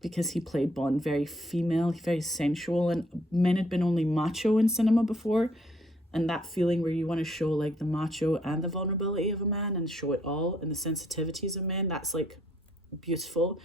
because he played Bond very female, very sensual, and men had been only macho in cinema before. And that feeling where you want to show like the macho and the vulnerability of a man and show it all, and the sensitivities of men, that's like beautiful.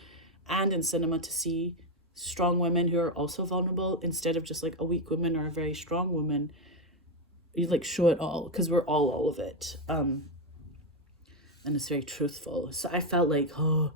And in cinema to see strong women who are also vulnerable instead of just like a weak woman or a very strong woman, you like show it all, because we're all of it. And it's very truthful. So I felt like, oh,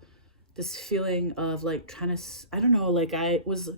this feeling of like trying to, I don't know, like it was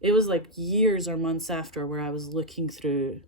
like years or months after where I was looking through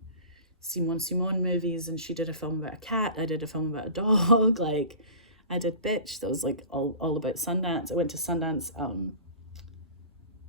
Simone movies, and she did a film about a cat, I did a film about a dog, like I did Bitch, that was like all about Sundance. I went to Sundance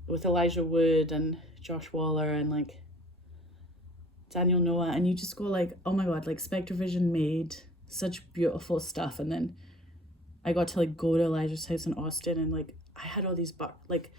with Elijah Wood and Josh Waller and like Daniel Noah, and you just go like, oh my god, like SpectreVision made such beautiful stuff. And then I got to like go to Elijah's house in Austin, and like I had all these like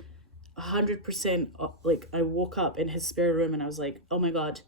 100% like I woke up in his spare room and I was like, oh my god,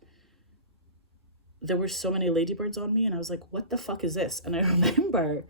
there were so many ladybirds on me, and I was like, what the fuck is this? And I remember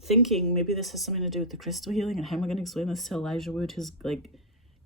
thinking maybe this has something to do with the crystal healing, and how am I going to explain this to Elijah Wood, who's like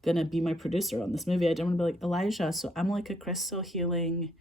gonna be my producer on this movie? I don't want to be like, Elijah, so I'm like a crystal healing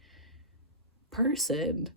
person.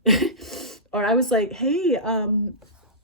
Or I was like, hey,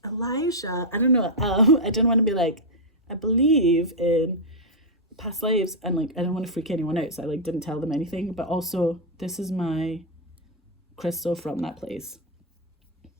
Elijah, I don't know, I didn't want to be like, I believe in past lives, and like I don't want to freak anyone out, so I like didn't tell them anything, but also this is my crystal from that place.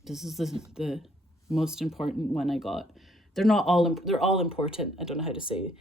This is the most important one I got. They're all important. I don't know how to say,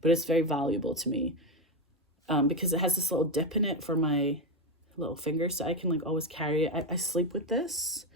but it's very valuable to me, because it has this little dip in it for my little finger, so I can like always carry it. I sleep with this.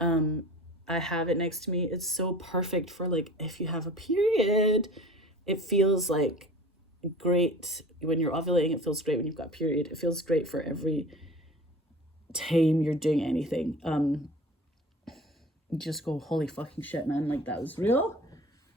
I have it next to me. It's so perfect for like if you have a period. It feels like great when you're ovulating. It feels great when you've got a period. It feels great for every time you're doing anything. You just go, holy fucking shit, man, like that was real.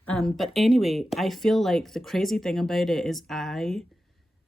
But anyway, I feel like the crazy thing about it is I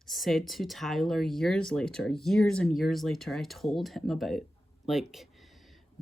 said to Tyler years and years later, I told him about like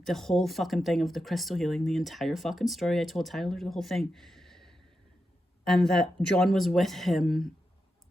the whole fucking thing of the crystal healing, the entire fucking story. I told Tyler the whole thing. And that John was with him,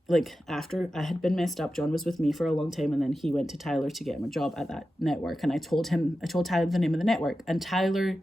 like after I had been messed up, John was with me for a long time, and then he went to Tyler to get him a job at that network. And I told Tyler the name of the network, and Tyler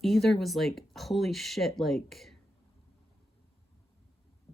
either was like, holy shit, like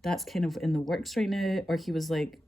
that's kind of in the works right now, or he was like,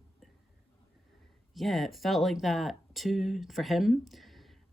yeah, it felt like that too for him,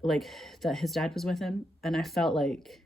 like that his dad was with him. And I felt like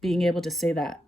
being able to say that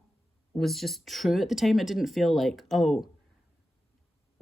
was just true at the time. It didn't feel like, oh,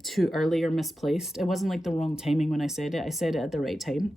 too early or misplaced. It wasn't like the wrong timing when I said it. I said it at the right time,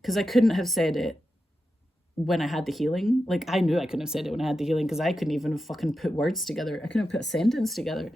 because I couldn't have said it when I had the healing. Like I knew I couldn't have said it when I had the healing, because I couldn't even fucking put words together. I couldn't put a sentence together.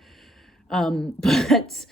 But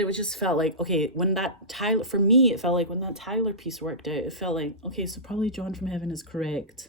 it was just felt like, okay, when that Tyler, for me, it felt like when that Tyler piece worked out, it felt like, okay, so probably John from Heaven is correct,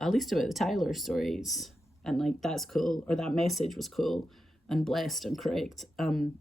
at least about the Tyler stories. And like, that's cool, or that message was cool and blessed and correct. And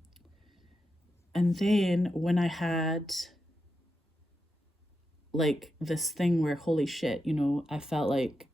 then when I had like this thing where, holy shit, you know, I felt like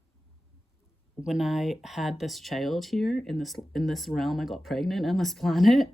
when I had this child here in this realm, I got pregnant on this planet.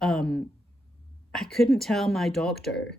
I couldn't tell my doctor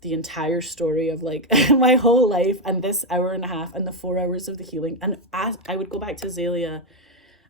the entire story of like my whole life and this hour and a half and the 4 hours of the healing. And I would go back to Azalea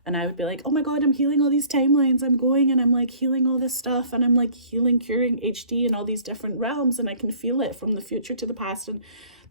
and I would be like, oh my God, I'm healing all these timelines. I'm going and I'm like healing all this stuff. And I'm like healing, curing HD and all these different realms. And I can feel it from the future to the past. And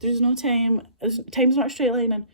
there's no time. Time's not a straight line. And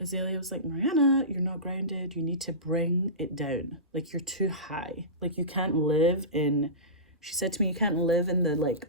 Azalea was like, Mariana, you're not grounded. You need to bring it down. Like, you're too high. Like, you can't live in, she said to me, you can't live in the, like,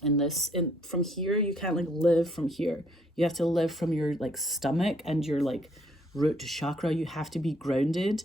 from here, you can't, like, live from here. You have to live from your, like, stomach and your, like, root chakra. You have to be grounded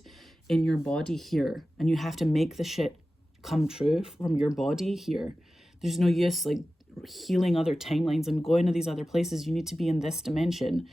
in your body here. And you have to make the shit come true from your body here. There's no use, like, healing other timelines and going to these other places. You need to be in this dimension,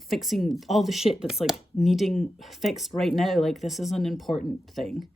fixing all the shit that's like needing fixed right now. Like, this is an important thing.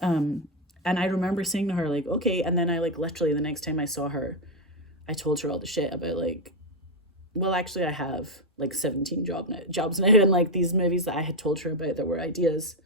And I remember saying to her, like, okay. And then I, like, literally the next time I saw her, I told her all the shit about, like, well, actually I have like 17 jobs now, and like these movies that I had told her about that were ideas.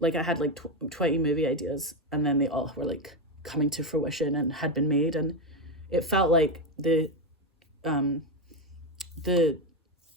Like, I had like 20 movie ideas, and then they all were like coming to fruition and had been made. And it felt like the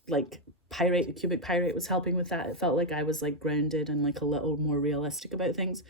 like pyrite, the cubic pyrite was helping with that. It felt like I was like grounded and like a little more realistic about things,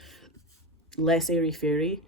less airy fairy.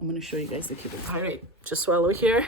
I'm going to show you guys the cubic pyrite just while we're here,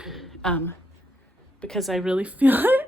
because I really feel it.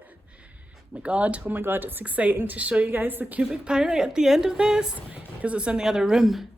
Oh my god, it's exciting to show you guys the cubic pyrite at the end of this, because it's in the other room.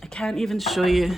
I can't even show you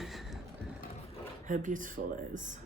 how beautiful it is.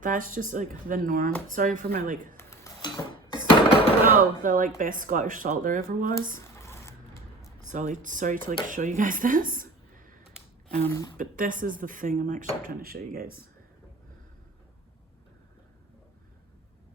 That's just like the norm. Sorry for my like, the like best Scottish salt there ever was. Sorry to like show you guys this. But this is the thing I'm actually trying to show you guys.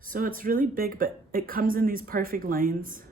So it's really big, but it comes in these perfect lines.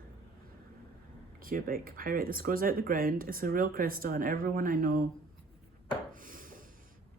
Cubic pyrite. This grows out the ground. It's a real crystal, and everyone I know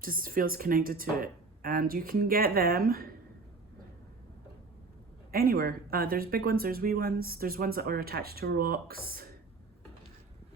just feels connected to it. And you can get them anywhere. There's big ones, there's wee ones, there's ones that are attached to rocks.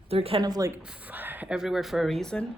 They're kind of like everywhere for a reason.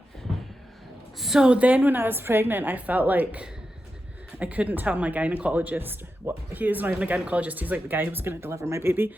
So then when I was pregnant, I felt like I couldn't tell my gynecologist what, he is not even a gynecologist, he's like the guy who was going to deliver my baby.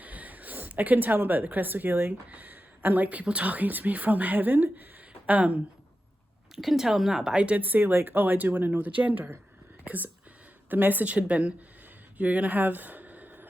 I couldn't tell him about the crystal healing and like people talking to me from heaven. I couldn't tell him that, but I did say like, oh, I do want to know the gender, because the message had been, you're going to have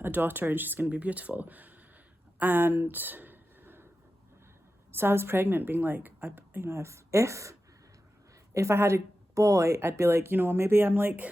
a daughter and she's going to be beautiful. And so I was pregnant being like, if I had a boy, I'd be like, maybe I'm like,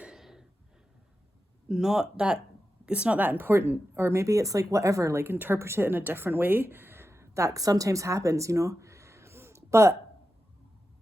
not that, it's not that important, or maybe it's like whatever, like interpret it in a different way. That sometimes happens, But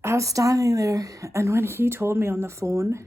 I was standing there, and when he told me on the phone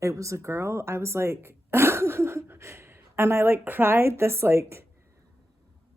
it was a girl, I was like, and I like cried this, like,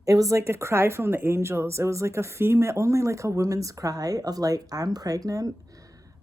it was like a cry from the angels. It was like a female, only like a woman's cry of like, I'm pregnant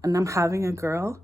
and I'm having a girl.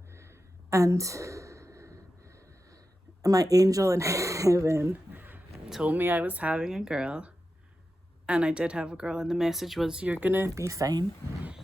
And my angel in heaven told me I was having a girl. And I did have a girl. And the message was, you're going to be fine.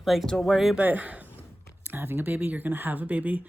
Like, don't worry about having a baby. You're going to have a baby.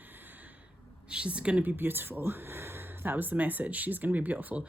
She's going to be beautiful. That was the message. She's going to be beautiful.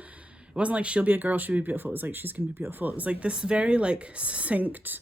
It wasn't like she'll be a girl, she'll be beautiful. It was like, she's going to be beautiful. It was like this very like succinct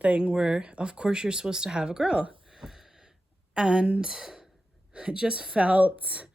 thing where, of course, you're supposed to have a girl. And it just felt,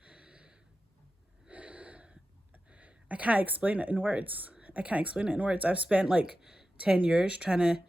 I can't explain it in words. I've spent like 10 years trying to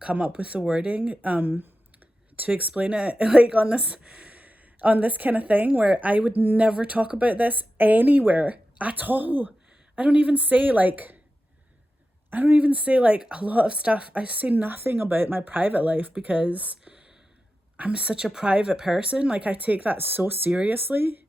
come up with the wording to explain it, like on this kind of thing where I would never talk about this anywhere at all. I don't even say like a lot of stuff. I say nothing about my private life because I'm such a private person. Like, I take that so seriously,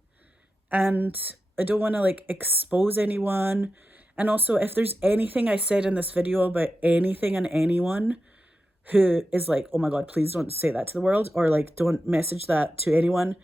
and I don't want to like expose anyone. And also, if there's anything I said in this video about anything and anyone who is like, oh my God, please don't say that to the world, or like don't message that to anyone,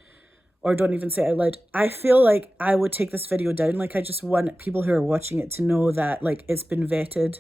or don't even say it out loud, I feel like I would take this video down. Like, I just want people who are watching it to know that like it's been vetted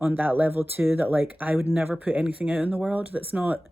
on that level too, that like I would never put anything out in the world that's not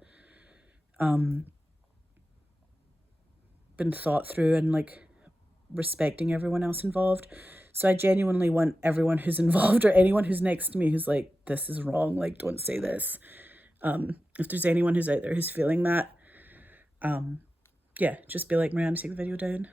been thought through and like respecting everyone else involved. So I genuinely want everyone who's involved, or anyone who's next to me who's like, this is wrong, like don't say this. If there's anyone who's out there who's feeling that, yeah, just be like, Marianna, take the video down.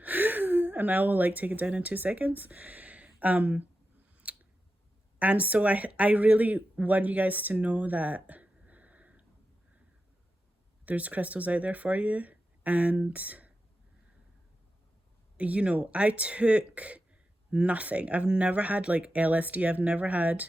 And I will like take it down in 2 seconds. And so I really want you guys to know that there's crystals out there for you. And, I took nothing. I've never had like LSD. I've never had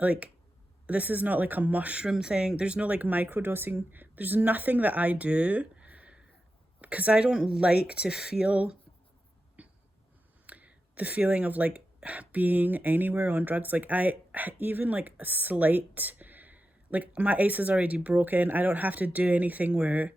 like, this is not like a mushroom thing. There's no like microdosing. There's nothing that I do, because I don't like to feel the feeling of like being anywhere on drugs. Like, I even like a slight, like my ice is already broken. I don't have to do anything where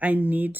I need,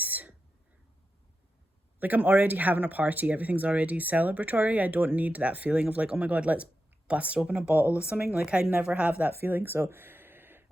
like, I'm already having a party. Everything's already celebratory. I don't need that feeling of like, oh my God, let's bust open a bottle of something. Like, I never have that feeling. So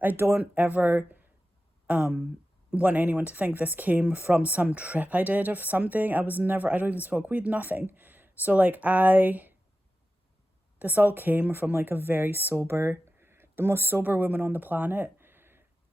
I don't ever want anyone to think this came from some trip I did of something. I don't even smoke weed, nothing. So like this all came from like a very sober, the most sober woman on the planet.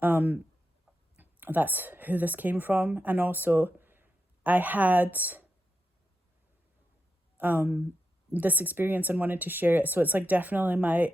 That's who this came from. And also I had this experience and wanted to share it. So it's like definitely my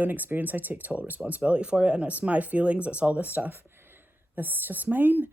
own experience. I take total responsibility for it, and it's my feelings, it's all this stuff. That's just mine.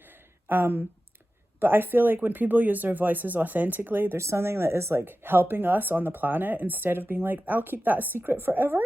But I feel like when people use their voices authentically, there's something that is like helping us on the planet, instead of being like, I'll keep that a secret forever.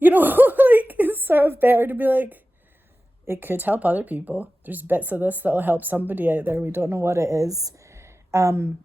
Like, it's sort of better to be like, it could help other people. There's bits of this that will help somebody out there. We don't know what it is. And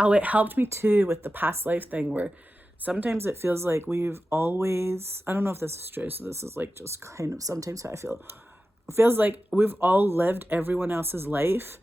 it helped me too with the past life thing, where sometimes it feels like we've always, I don't know if this is true, so this is like just kind of sometimes how I feel. It feels like we've all lived everyone else's life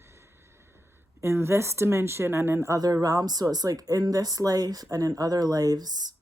in this dimension and in other realms. So it's like in this life and in other lives,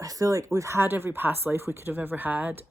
I feel like we've had every past life we could have ever had.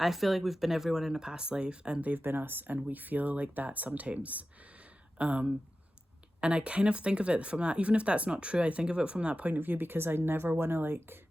I feel like we've been everyone in a past life and they've been us, and we feel like that sometimes. And I kind of think of it from that, even if that's not true, I think of it from that point of view, because I never want to like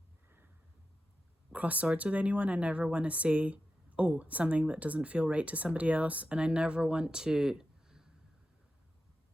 cross swords with anyone. I never want to say, oh, something that doesn't feel right to somebody else. And I never want to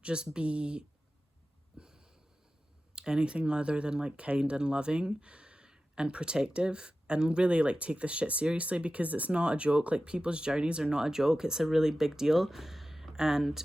just be anything other than like kind and loving and protective, and really like take this shit seriously, because it's not a joke. Like, people's journeys are not a joke. It's a really big deal. And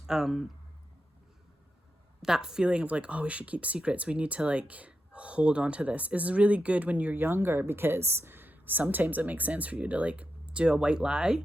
that feeling of like, oh, we should keep secrets, we need to like hold on to this, is really good when you're younger, because sometimes it makes sense for you to like do a white lie,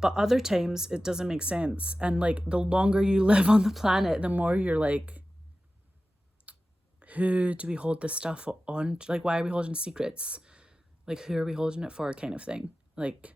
but other times it doesn't make sense. And like, the longer you live on the planet, the more you're like, who do we hold this stuff on? Like, why are we holding secrets? Like, who are we holding it for, kind of thing? Like,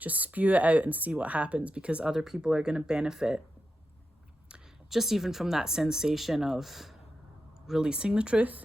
just spew it out and see what happens, because other people are going to benefit just even from that sensation of releasing the truth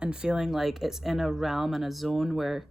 and feeling like it's in a realm and a zone where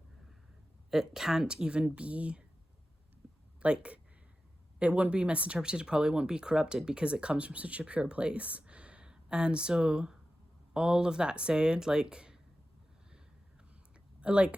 it can't even be, like, it won't be misinterpreted, it probably won't be corrupted, because it comes from such a pure place. And so all of that said, like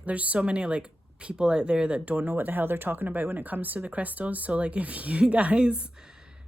there's so many like people out there that don't know what the hell they're talking about when it comes to the crystals. So like, if you guys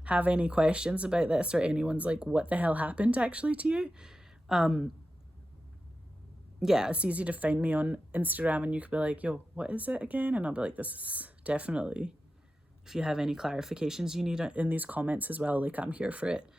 have any questions about this, or anyone's like, what the hell happened actually to you, yeah, it's easy to find me on Instagram, and you could be like, yo, what is it again? And I'll be like, this is definitely, if you have any clarifications you need in these comments as well, like, I'm here for it.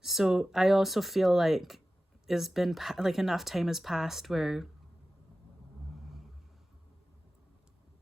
So I also feel like it's been like enough time has passed where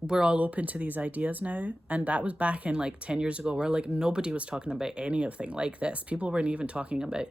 we're all open to these ideas now. And that was back in like 10 years ago, where like nobody was talking about anything like this. People weren't even talking about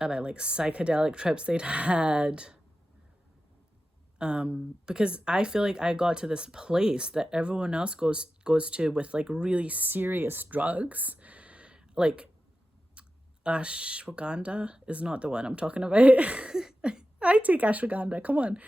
like psychedelic trips they'd had, because I feel like I got to this place that everyone else goes to with like really serious drugs. Like, ashwagandha is not the one I'm talking about. I take ashwagandha, come on.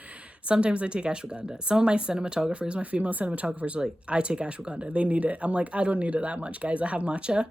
Sometimes I take ashwagandha. Some of my cinematographers, my female cinematographers, are like, I take ashwagandha, they need it. I'm like, I don't need it that much, guys. I have matcha.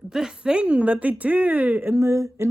The thing that they do in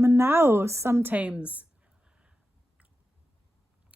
Manaus, sometimes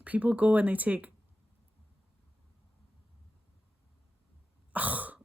people go and they take,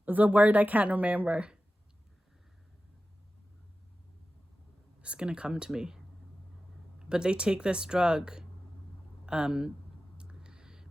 the word I can't remember. It's gonna come to me. But they take this drug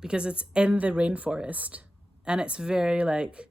because it's in the rainforest, and it's very like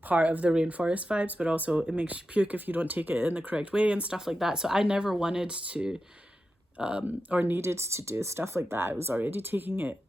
part of the rainforest vibes, but also it makes you puke if you don't take it in the correct way and stuff like that. So I never wanted to or needed to do stuff like that. I was already taking it,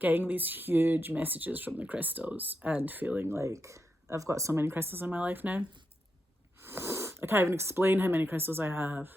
getting these huge messages from the crystals, and feeling like I've got so many crystals in my life now. I can't even explain how many crystals I have.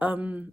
I'm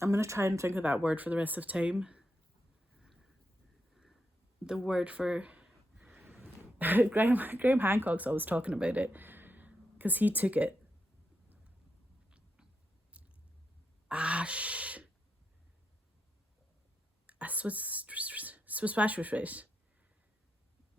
gonna try and think of that word for the rest of time. The word for Graham Hancock's always talking about it, because he took it.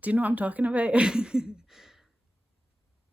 Do you know what I'm talking about?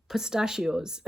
Pistachios.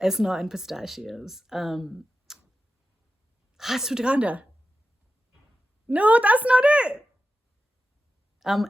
It's not in pistachios. Ashwagandha. No, that's not it.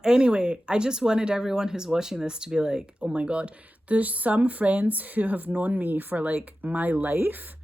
Anyway, I just wanted everyone who's watching this to be like, oh my God, there's some friends who have known me for like my life.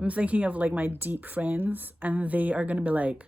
I'm thinking of like my deep friends, and they are going to be like,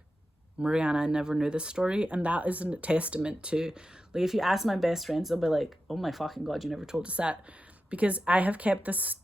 Mariana, I never knew this story. And that is a testament to, like, if you ask my best friends, they'll be like, oh my fucking God, you never told us that. Because I have kept this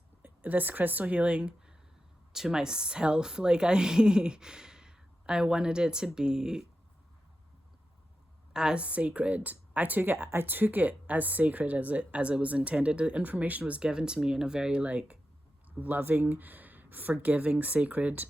crystal healing to myself. Like, I wanted it to be as sacred. I took it as sacred as it was intended. The information was given to me in a very like loving, forgiving, sacred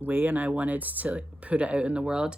way, and I wanted to put it out in the world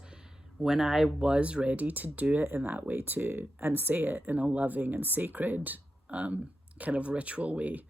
when I was ready to do it in that way too, and say it in a loving and sacred kind of ritual way,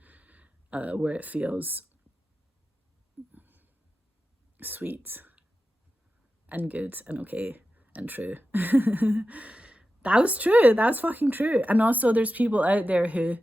where it feels sweet and good and okay and true. That was true. That was fucking true. And also there's people out there who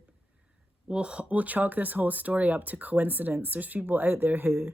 will chalk this whole story up to coincidence. There's people out there who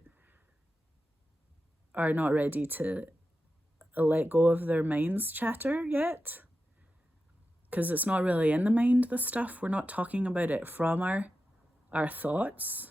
are not ready to let go of their mind's chatter yet, because it's not really in the mind, this stuff. We're not talking about it from our thoughts.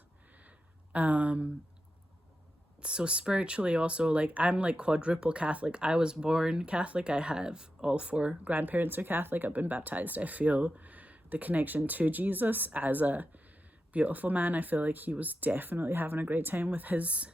So spiritually also, like, I'm like quadruple Catholic. I was born Catholic. I have all 4 grandparents are Catholic. I've been baptized. I feel the connection to Jesus as a beautiful man. I feel like he was definitely having a great time with his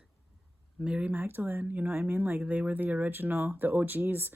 Mary Magdalene, you know what I mean? Like, they were the original, the OGs.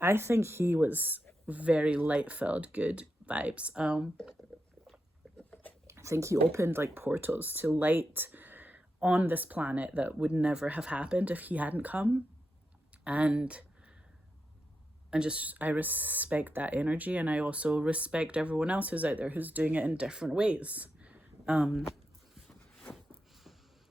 I think he was very light-filled, good vibes. I think he opened like portals to light on this planet that would never have happened if he hadn't come. And I respect that energy, and I also respect everyone else who's out there who's doing it in different ways.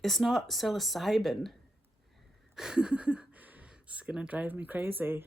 It's not psilocybin. It's gonna drive me crazy.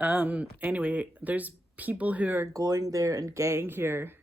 Anyway, there's people who are going there and getting here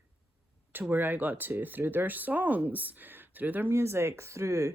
to where I got to through their songs, through their music, through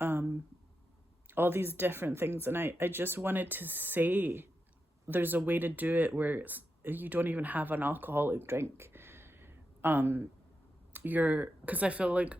all these different things. And I just wanted to say there's a way to do it where you don't even have an alcoholic drink. Because I feel like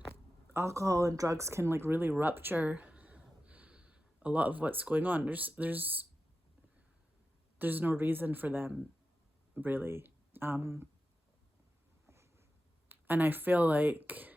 alcohol and drugs can like really rupture a lot of what's going on. There's no reason for them, really. And I feel like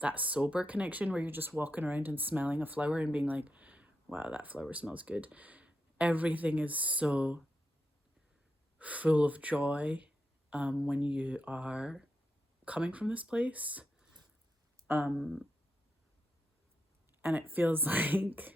that sober connection where you're just walking around and smelling a flower and being like, wow, that flower smells good. Everything is so full of joy when you are coming from this place. And it feels like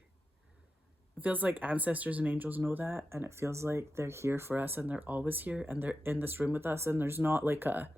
ancestors and angels know that, and it feels like they're here for us, and they're always here, and they're in this room with us, and there's not like a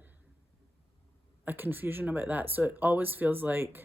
confusion about that. So it always feels like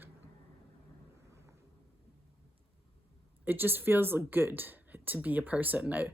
it just feels good to be a person now,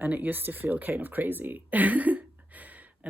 and it used to feel kind of crazy. I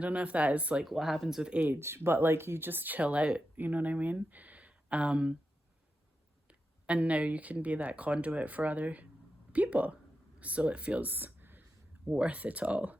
don't know if that is like what happens with age, but like you just chill out, you know what I mean? And now you can be that conduit for other people, so it feels worth it all.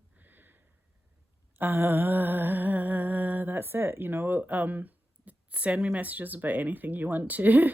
That's it, you know. Send me messages about anything you want to.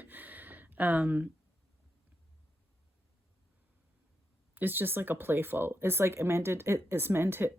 It's just like a playful, it's like amended, it has mended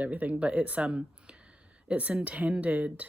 everything, but it's intended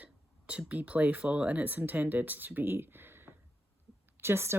to be playful, and it's intended to be just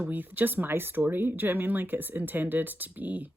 my story. Do you know what I mean? Like, it's intended to be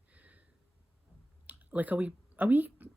like a wee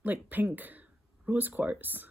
like pink rose quartz.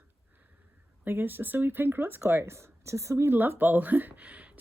Like, it's just a wee pink rose quartz, just a wee love ball.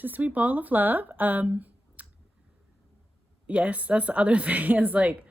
Just a wee ball of love. Yes, that's the other thing, is like,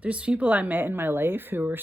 there's people I met in my life who were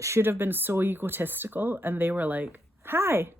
should have been so egotistical, and they were like, hi.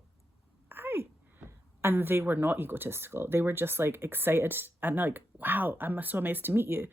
And they were not egotistical. They were just like excited and like, wow, I'm so amazed to meet you,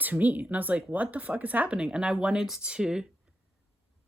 to me. And I was like, what the fuck is happening? And I wanted to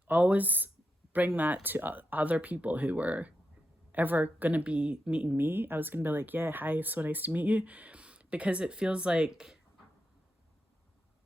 always bring that to other people who were ever going to be meeting me. I was going to be like, yeah, hi, so nice to meet you. Because it feels like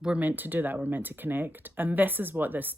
we're meant to do that. We're meant to connect. And this is what this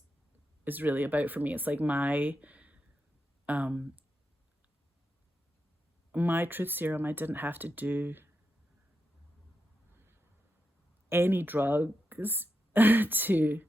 is really about for me. It's like my truth serum. I didn't have to do any drugs to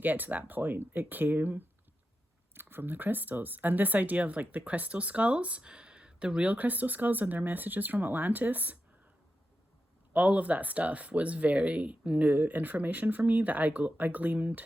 get to that point. It came from the crystals. And this idea of like the crystal skulls, the real crystal skulls and their messages from Atlantis, all of that stuff was very new information for me that I gleaned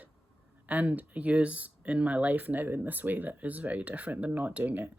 and use in my life now in this way that is very different than not doing it.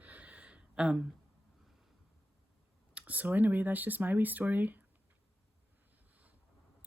So anyway, that's just my wee story.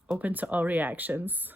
open to all reactions.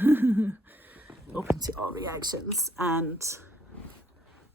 Open to all reactions. And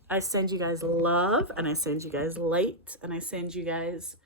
I send you guys love, and I send you guys light, and I send you guys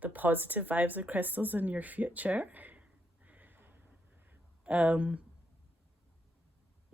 the positive vibes of crystals in your future.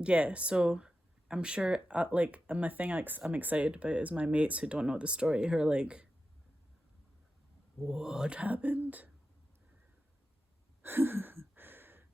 Yeah, so I'm sure, like, my thing I'm excited about is my mates who don't know the story, who are like, what happened?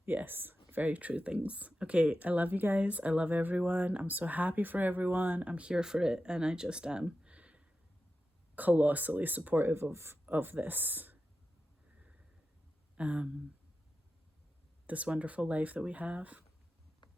Yes, very true things. Okay, I love you guys. I love everyone. I'm so happy for everyone. I'm here for it, and I just am colossally supportive of this this wonderful life that we have.